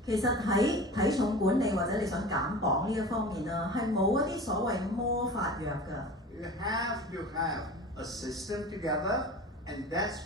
其實喺體重管理或者你想減磅呢一方面啊，係冇一啲所謂魔法藥㗎。You have to have a system together, and that's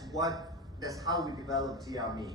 how we developed EmpowerME.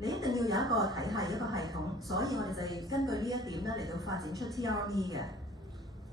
你一定要有一個體系、一個系統，所以我哋就要根據呢一點咧嚟到發展出 EmpowerME 嘅。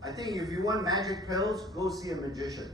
I think if you want magic pills, go see a magician.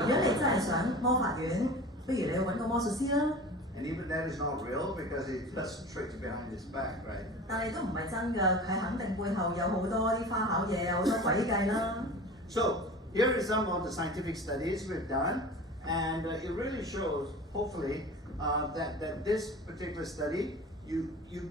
如果你真係想魔法丸，不如你去揾個魔術師啦。And even that is not real because it does tricks behind his back, right? 但係都唔係真㗎，佢肯定背後有好多啲花巧嘢，有好多詭計啦。So here are some of the scientific studies we've done, and it really shows, hopefully, that this particular study, you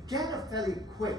get a fairly quick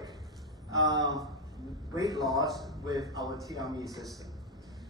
weight loss with our EmpowerME system.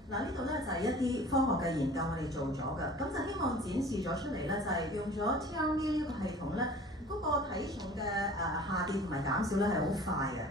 嗱呢度咧就係一啲科學嘅研究，我哋做咗㗎，咁就希望展示咗出嚟咧，就係用咗 EmpowerME 呢一個系統咧，嗰個體重嘅下跌同埋減少咧係好快嘅。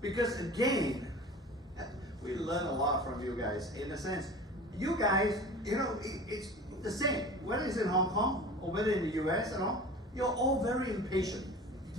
Because again, we learn a lot from you guys. In a sense, you guys, you know, it's the same. Whether it's in Hong Kong or whether in the US and all, you're all very impatient.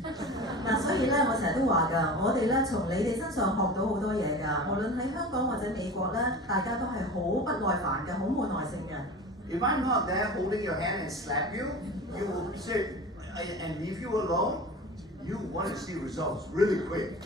嗱，所以咧，我成日都話㗎，我哋咧從你哋身上學到好多嘢㗎。無論喺香港或者美國咧，大家都係好不耐煩嘅，好冇耐性嘅。If I'm not there holding your hand and slap you, you will sit and leave you alone. You want to see results really quick.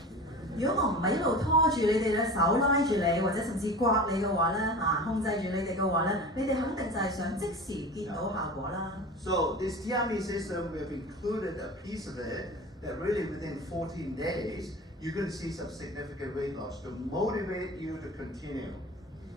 如果我唔係一路拖住你哋咧，手拉住你，或者甚至刮你嘅話咧，控制住你哋嘅話咧，你哋肯定就係想即時見到效果啦。So this TME system, we have included a piece of it that really within 14 days, you're going to see some significant weight loss to motivate you to continue.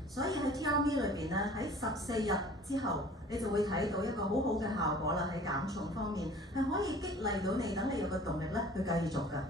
所以喺 TME 裏邊咧，喺14日之後，你就會睇到一個好好嘅效果啦。喺減重方面係可以激勵到你，等你有個動力咧去繼續㗎。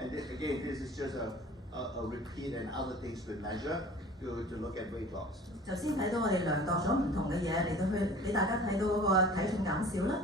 And again, this is just a repeat and other things to measure to look at weight loss. 就先睇到我哋量度咗唔同嘅嘢嚟到去俾大家睇到嗰個體重減少啦。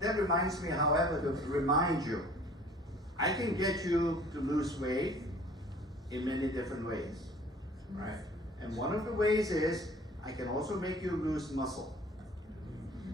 That reminds me, however, to remind you, I can get you to lose weight in many different ways, right? And one of the ways is I can also make you lose muscle.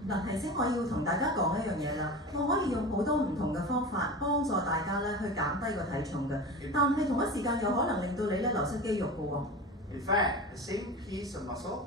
嗱，提醒我要同大家講一樣嘢啦，我可以用好多唔同嘅方法幫助大家咧去減低個體重嘅，但係同一時間又可能令到你咧流失肌肉嘅喎。In fact, the same piece of muscle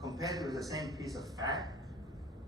compared with the same piece of fat,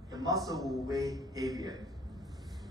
the muscle will weigh heavier.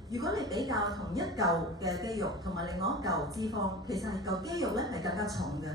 如果你比較同一嚿嘅肌肉同埋另外一嚿脂肪，其實係嚿肌肉咧係更加重嘅。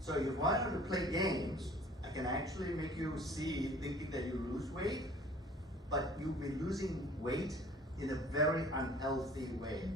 So if I want to play games, I can actually make you see, thinking that you lose weight, but you'll be losing weight in a very unhealthy way.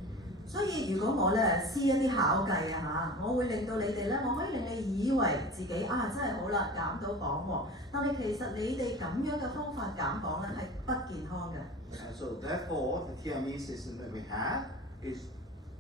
所以如果我咧施一啲巧計我會令到你哋咧，我可以令你以為自己真係好啦，減到磅喎，但係其實你哋咁樣嘅方法減磅咧係不健康嘅。And so therefore, the TME system that we have is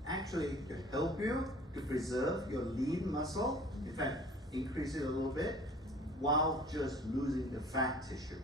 actually to help you to preserve your lean muscle, in fact, increase it a little bit, while just losing the fat tissue.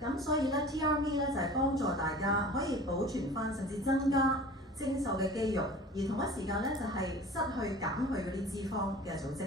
咁所以咧 TRME 咧就係幫助大家可以保存翻甚至增加精瘦嘅肌肉，而同一時間咧就係失去減去嗰啲脂肪嘅組織。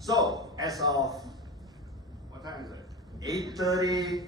So as of what time is it? 8:30,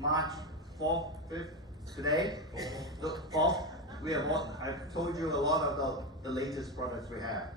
March 4th, 5th, today. The 4th. I've told you a lot of the latest products we have.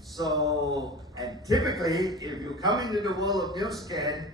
So, and typically, if you come into the world of NUSKIN,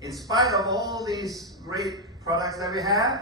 in spite of all these great products that we have,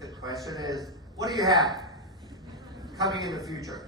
the question is, what do you have coming in the future?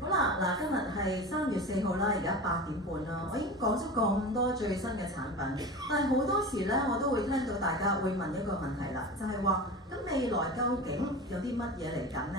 好啦，嗱，今日係3月4號啦，而家8點半啦，我已經講咗咁多最新嘅產品，但係好多時咧，我都會聽到大家會問一個問題啦，就係話，咁未來究竟有啲乜嘢嚟緊呢？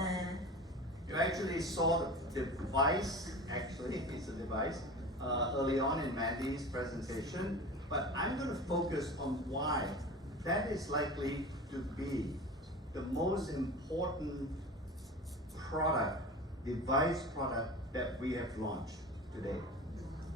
You actually saw the device, actually, it's a device, early on in Mandy's presentation, but I'm going to focus on why that is likely to be the most important device product that we have launched today.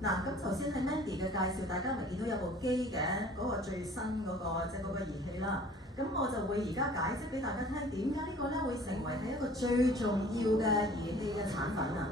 嗱，咁頭先喺 Mandy 嘅介紹，大家咪見到有部機嘅，嗰個最新嗰個即係嗰個儀器啦。咁我就會而家解釋俾大家聽，點解呢個咧會成為係一個最重要嘅儀器嘅產品啊？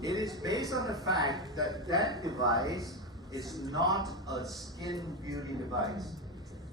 It is based on the fact that that device is not a skin beauty device.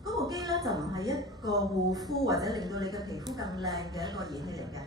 嗰部機咧就唔係一個護膚或者令到你嘅皮膚更靚嘅一個儀器嚟嘅。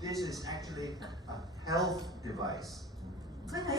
This is actually a health device. 佢係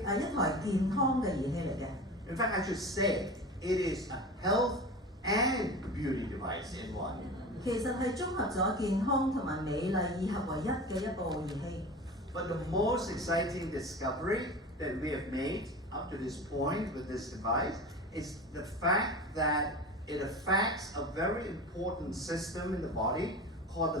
一台健康嘅儀器嚟嘅。 In fact, I should say it is a health and beauty device in one. 其實係綜合咗健康同埋美麗二合為一嘅一部儀器。 But the most exciting discovery that we have made up to this point with this device is the fact that it affects a very important system in the body called the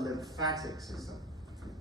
lymphatic system.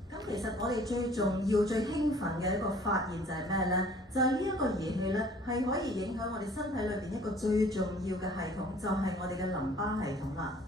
咁其實我哋最重要、最興奮嘅一個發現就係咩呢？就係呢一個儀器咧，係可以影響我哋身體裏邊一個最重要嘅系統，就係我哋嘅淋巴系統啦。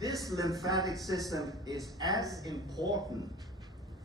This lymphatic system is as important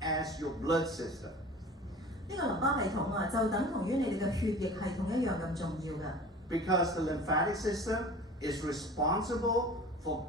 as your blood system. 呢個淋巴系統啊，就等同於你哋嘅血液系統一樣咁重要嘅。Because the lymphatic system is responsible for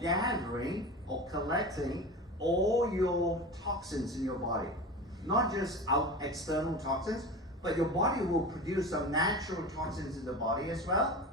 gathering or collecting all your toxins in your body. Not just external toxins, but your body will produce some natural toxins in the body as well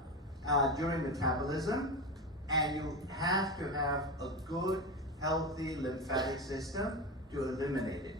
during metabolism. And you have to have a good, healthy lymphatic system to eliminate it.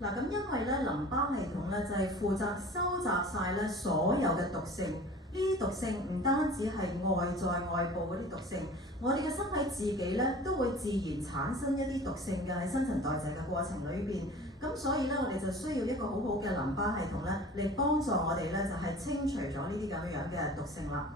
嗱，咁因為咧淋巴系統咧就係負責收集晒咧所有嘅毒性，呢啲毒性唔單止係外在外部嗰啲毒性，我哋嘅身體自己咧都會自然產生一啲毒性嘅喺新陳代謝嘅過程裏邊。咁所以咧，我哋就需要一個好好嘅淋巴系統咧，嚟幫助我哋咧就係清除咗呢啲咁樣嘅毒性啦。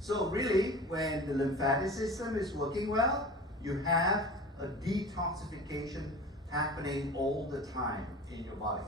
So really, when the lymphatic system is working well, you have a detoxification happening all the time in your body.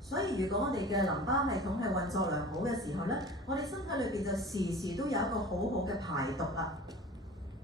所以如果我哋嘅淋巴系統係運作良好嘅時候咧，我哋身體裏邊就時時都有一個好好嘅排毒啦。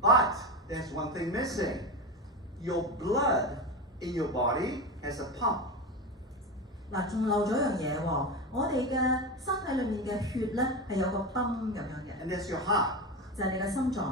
But there's one thing missing. Your blood in your body has a pump. 嗱，仲漏咗一樣嘢喎，我哋嘅身體裏面嘅血咧係有個泵咁樣嘅， And that's your heart. 就係你嘅心臟。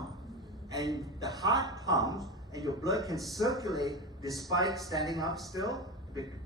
And the heart pumps and your blood can circulate despite standing up still,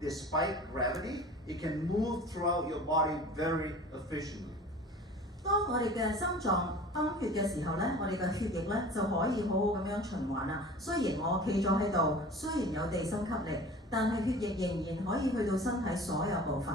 despite gravity. It can move throughout your body very efficiently. 當我哋嘅心臟泵血嘅時候咧，我哋嘅血液咧就可以好好咁樣循環啦。雖然我企咗喺度，雖然有地心吸力，但係血液仍然可以去到身體所有部分。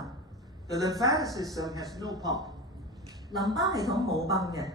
The lymphatic system has no pump. 淋巴系統冇泵嘅。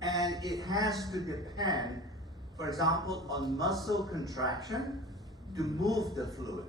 And it has to depend, for example, on muscle contraction to move the fluid.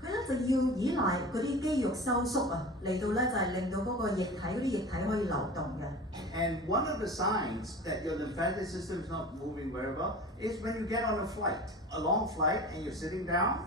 佢咧就要依賴嗰啲肌肉收縮啊，嚟到咧就係令到嗰個液體嗰啲液體可以流動嘅。And one of the signs that your lymphatic system is not moving very well is when you get on a long flight, and you're sitting down,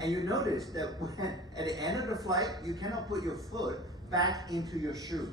and you notice that at the end of the flight, you cannot put your foot back into your shoe.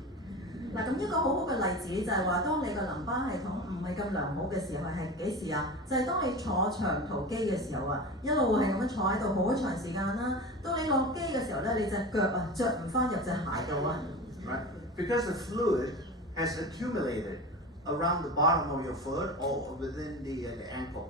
嗱，咁一個好好嘅例子就係話，當你個淋巴系統唔係咁良好嘅時候，係幾時啊？就係當你坐長途機嘅時候啊，一路係咁樣坐喺度好長時間啦。當你落機嘅時候咧，你隻腳啊着唔翻入隻鞋度啊。Right? Because the fluid has accumulated around the bottom of your foot or within the ankle.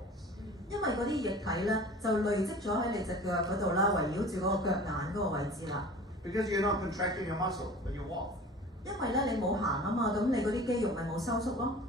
因為嗰啲液體咧就累積咗喺你隻腳嗰度啦，圍繞住嗰個腳眼嗰個位置啦。Because you're not contracting your muscle when you walk. 因為咧你冇行啊嘛，咁你嗰啲肌肉咪冇收縮咯。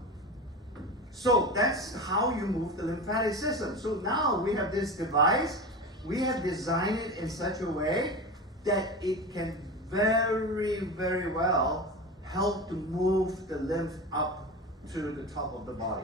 So that's how you move the lymphatic system. So now we have this device. We have designed it in such a way that it can very, very well help to move the lymph up to the top of the body.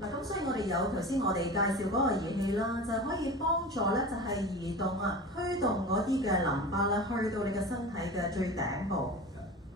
嗱，咁所以我哋有頭先我哋介紹嗰個儀器啦，就係可以幫助咧，就係移動啊、驅動嗰啲嘅淋巴啦，去到你嘅身體嘅最頂部。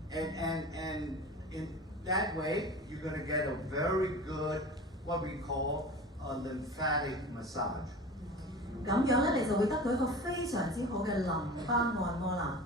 And in that way, you're going to get a very good, what we call a lymphatic massage. 咁樣咧，你就會得到一個非常之好嘅淋巴按摩啦。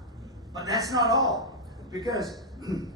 But that's not all, because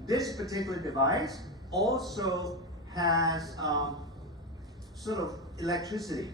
this particular device also has sort of electricity.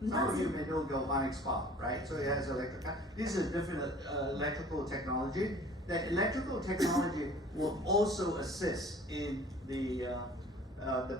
Some of you may know galvanic spark, right? So it has electrical. This is a different electrical technology. That electrical technology will also assist in the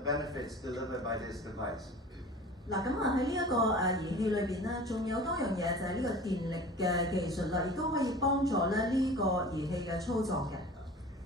benefits delivered by this device. 嗱，咁啊喺呢一個儀器裏邊咧，仲有多樣嘢就係呢個電力嘅技術啦，亦都可以幫助咧呢個儀器嘅操作嘅。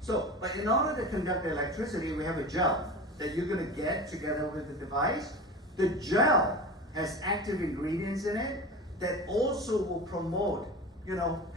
So, but in order to conduct the electricity, we have a gel that you're going to get together with the device. The gel has active ingredients in it that also will promote,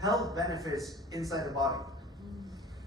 health benefits inside the body.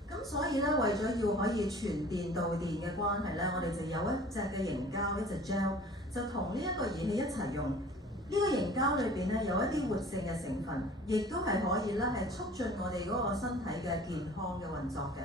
咁所以咧，為咗要可以傳電導電嘅關係咧，我哋就有一隻嘅凝膠，一隻 gel， 就同呢一個儀器一齊用。呢個凝膠裏邊咧有一啲活性嘅成分，亦都係可以咧係促進我哋嗰個身體嘅健康嘅運作嘅。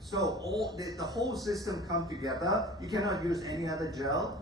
So the whole system come together. You cannot use any other gel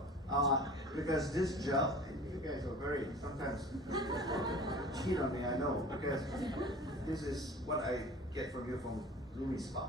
because this gel. You guys are very sometimes cheat on me. I know because this is what I get from you from Louis Spa.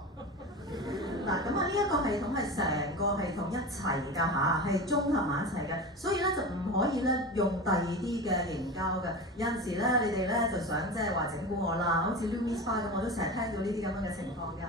嗱，咁啊呢一個系統係成個系統一齊㗎嚇，係綜合埋一齊嘅，所以咧就唔可以咧用第二啲嘅凝膠嘅。有陣時咧，你哋咧就想即係話整蠱我啦，好似 Louis Spa 咁，我都成日聽到呢啲咁樣嘅情況㗎。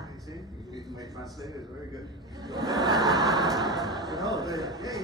My translator is very good.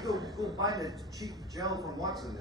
You go buy the cheap gel from Watson.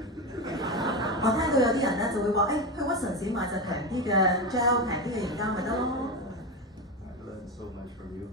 我聽到有啲人咧就會話，去屈臣氏買隻平啲嘅 gel， 平啲嘅凝膠咪得咯。I learned so much from you.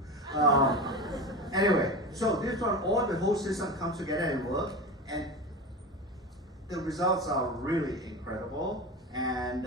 Anyway, so this one, all the whole system comes together and work, and the results are really incredible. And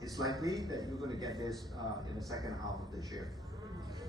it's likely that you're going to get this in the second half of this year.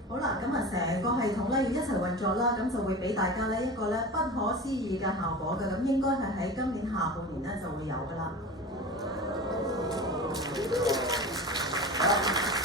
好啦，咁啊成個系統咧要一齊運作啦，咁就會俾大家咧一個咧不可思議嘅效果嘅，咁應該係喺今年下半年咧就會有㗎啦。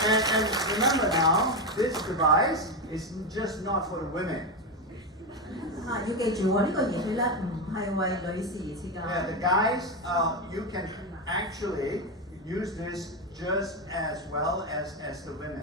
And remember now, this device is just not for the women. 啊，要記住喎，呢個儀器咧唔係為女士而設㗎。Yeah, the guys, you can actually use this just as well as the women.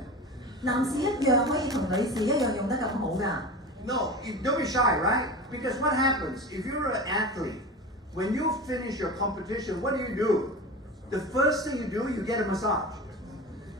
男士一樣可以同女士一樣用得咁好㗎。No, don't be shy, right? Because what happens if you're an athlete? When you finish your competition, what do? The first thing you do, you get a massage,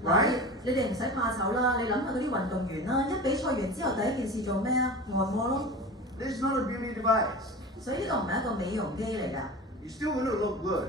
right? 你哋唔使怕醜啦，你諗下嗰啲運動員啦，一比賽完之後第一件事做咩啊？按摩咯。This is not a beauty device. 所以呢個唔係一個美容機嚟㗎。You're still going to look good.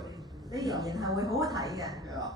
你仍然係會好好睇嘅。Yeah.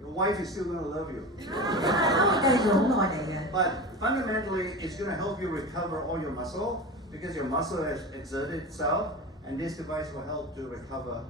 Your wife is still going to love you. 都會繼續好愛你嘅。But fundamentally, it's going to help you recover all your muscle because your muscle has exerted itself, and this device will help to recover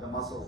the muscle.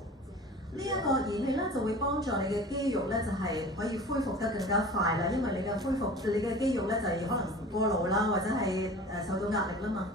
呢一個儀器咧就會幫助你嘅肌肉咧，就係可以恢復得更加快啦，因為你嘅肌肉咧就係可能過勞啦，或者係受到壓力啦嘛。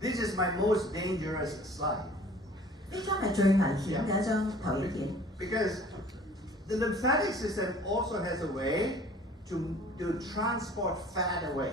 This is my most dangerous slide. 呢張係最危險嘅一張投影片。Because the lymphatic system also has a way to transport fat away.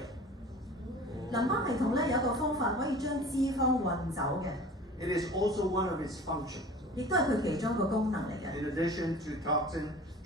淋巴系統咧有一個方法可以將脂肪運走嘅。It is also one of its functions. 亦都係佢其中一個功能嚟嘅。 In addition to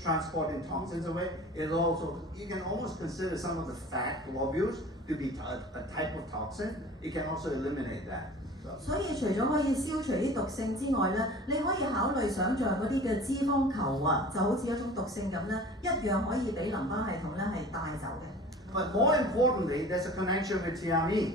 transporting toxins away, it also, you can almost consider some of the fat globules to be a type of toxin. It can also eliminate that. 所以除咗可以消除啲毒性之外咧，你可以考慮想像嗰啲嘅脂肪球啊，就好似一種毒性咁咧，一樣可以俾淋巴系統咧係帶走嘅。But more importantly, there's a connection with TME.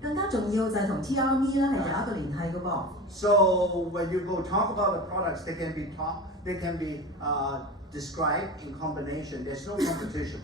更加重要就係同 EmpowerME 咧係有一個聯繫嘅噃。So when you go talk about the products, they can be described in combination. There's no competition.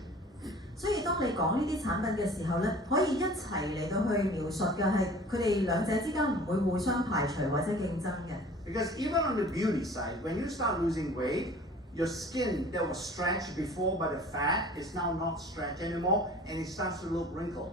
所以當你講呢啲產品嘅時候咧，可以一齊嚟到去描述嘅係佢哋兩者之間唔會互相排除或者競爭嘅。Because even on the beauty side, when you start losing weight, your skin that was stretched before by the fat is now not stretched anymore, and it starts to look wrinkled.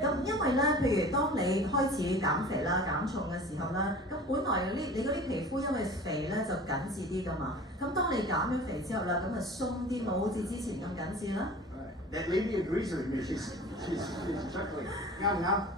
咁因為咧，譬如當你開始減肥啦、減重嘅時候咧，咁本來你嗰啲皮膚因為肥咧就緊緻啲噶嘛，咁當你減咗肥之後啦，咁就鬆啲，冇好似之前咁緊緻啦。That lady agrees with me. She's chuckling. Now.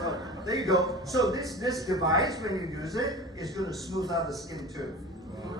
So there you go. So this device, when you use it, is going to smooth out the skin too.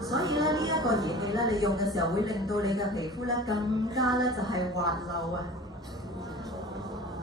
所以咧，呢一個儀器咧，你用嘅時候會令到你嘅皮膚咧更加咧就係滑溜啊。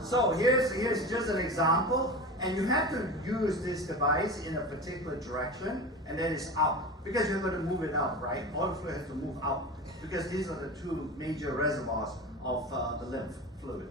So here's just an example, and you have to use this device in a particular direction, and then it's out because you're going to move it out, right? All the fluid has to move out because these are the two major reservoirs of the lymph fluid.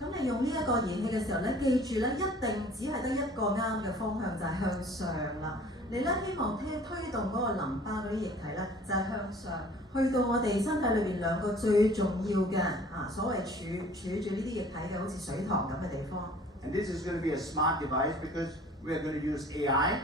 咁你用呢一個儀器嘅時候咧，記住咧，一定只係得一個啱嘅方向，就係向上啦。你咧希望推動嗰個淋巴嗰啲液體咧，就係向上，去到我哋身體裏邊兩個最重要嘅所謂儲住呢啲液體嘅，好似水塘咁嘅地方。And this is going to be a smart device because we are going to use AI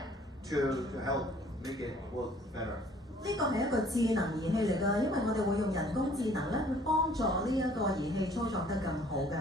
to help make it work better. 呢個係一個智能儀器嚟㗎，因為我哋會用人工智能咧，去幫助呢一個儀器操作得更好嘅。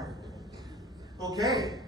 Okay,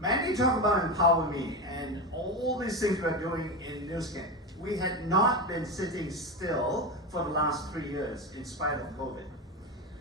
Mandy talked about EmpowerMe and all these things we're doing in NUSKIN. We had not been sitting still for the last 3 years in spite of COVID.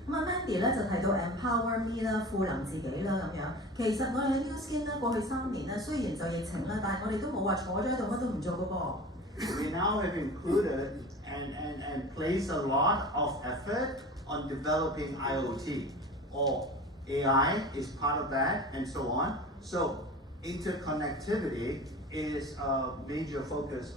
咁啊 Mandy 咧就提到 EmpowerMe 啦，賦能自己啦咁樣。其實我哋喺 NUSKIN 咧過去3年咧，雖然就疫情啦，但係我哋都冇話坐咗喺度乜都唔做嘅噃。We now have included and placed a lot of effort on developing IoT, or AI is part of that, and so on. So interconnectivity is a major focus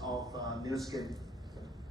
of NUSKIN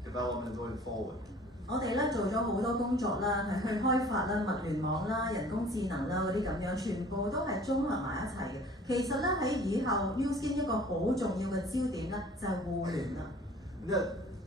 development going forward. 我哋咧做咗好多工作啦，係去開發啦、物聯網啦、人工智能啦嗰啲咁樣，全部都係綜合埋一齊嘅。其實咧喺以後 NUSKIN 一個好重要嘅焦點咧就係互聯啦。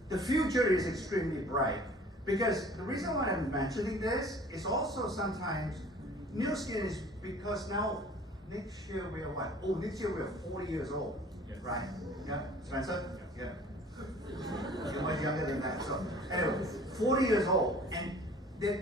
The future is extremely bright because the reason why I'm mentioning this is also sometimes NUSKIN is because now next year we are what? Oh, next year we are 40 years old, yes. Right? Yeah, Spencer? Yeah. You're much younger than that. So anyway, 40 years old, and there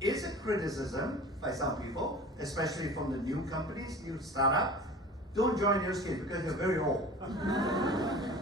is a criticism by some people, especially from the new companies, new startup. Don't join NUSKIN because you're very old.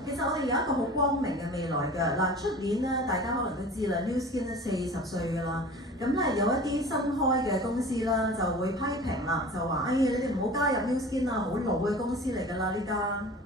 其實我哋有一個好光明嘅未來嘅嗱，出年咧大家可能都知啦，NUSKIN 咧40歲㗎啦，咁咧有一啲新開嘅公司啦就會批評啦，就話：哎呀，你哋唔好加入 NUSKIN 啊，好老嘅公司嚟㗎啦呢間。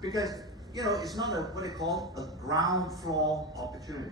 Because it's not what they call a ground floor opportunity.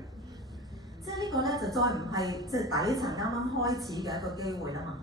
即係呢個咧就再唔係即係底層啱啱開始嘅一個機會啦嘛。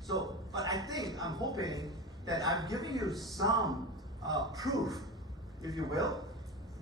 So, but I think I'm hoping that I'm giving you some proof, if you will,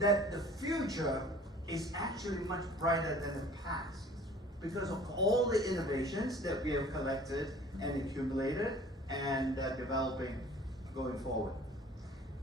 that the future is actually much brighter than the past because of all the innovations that we have collected and accumulated and developing going forward.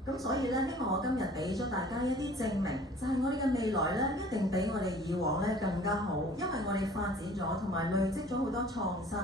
咁所以咧，希望我今日俾咗大家一啲證明，就係我哋嘅未來咧一定比我哋以往咧更加好，因為我哋發展咗同埋累積咗好多創新。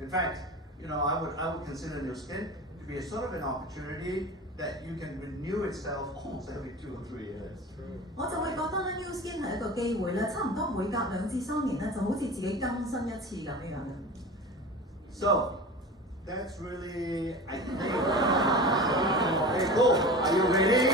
In fact, I would consider NUSKIN to be a sort of an opportunity that you can renew itself almost every 2 or 3 years. 我就會覺得咧 NUSKIN 係一個機會咧，差唔多每隔2至3年咧，就好似自己更新一次咁樣嘅。So that's really, I think. Okay, cool. Are you ready?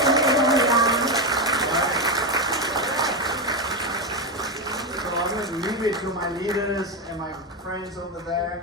咁你可以啦。So I'm going to leave it to my leaders and my friends over there.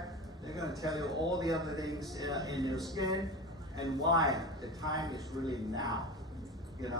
They're going to tell you all the other things in NUSKIN and why the time is really now. If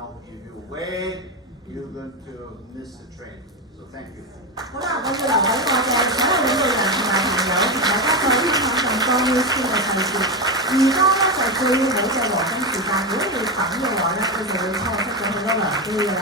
you wait, you're going to miss the train. So thank you. 好啦，我要留喺我嘅所有領導人同埋朋友，同大家再分享更多 NUSKIN 嘅細節。而家咧就係最好嘅黃金時間，如果你等嘅話咧，你就會錯失咗好多良機㗎啦。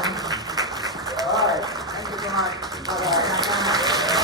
All right. Thank you so much. Bye-bye.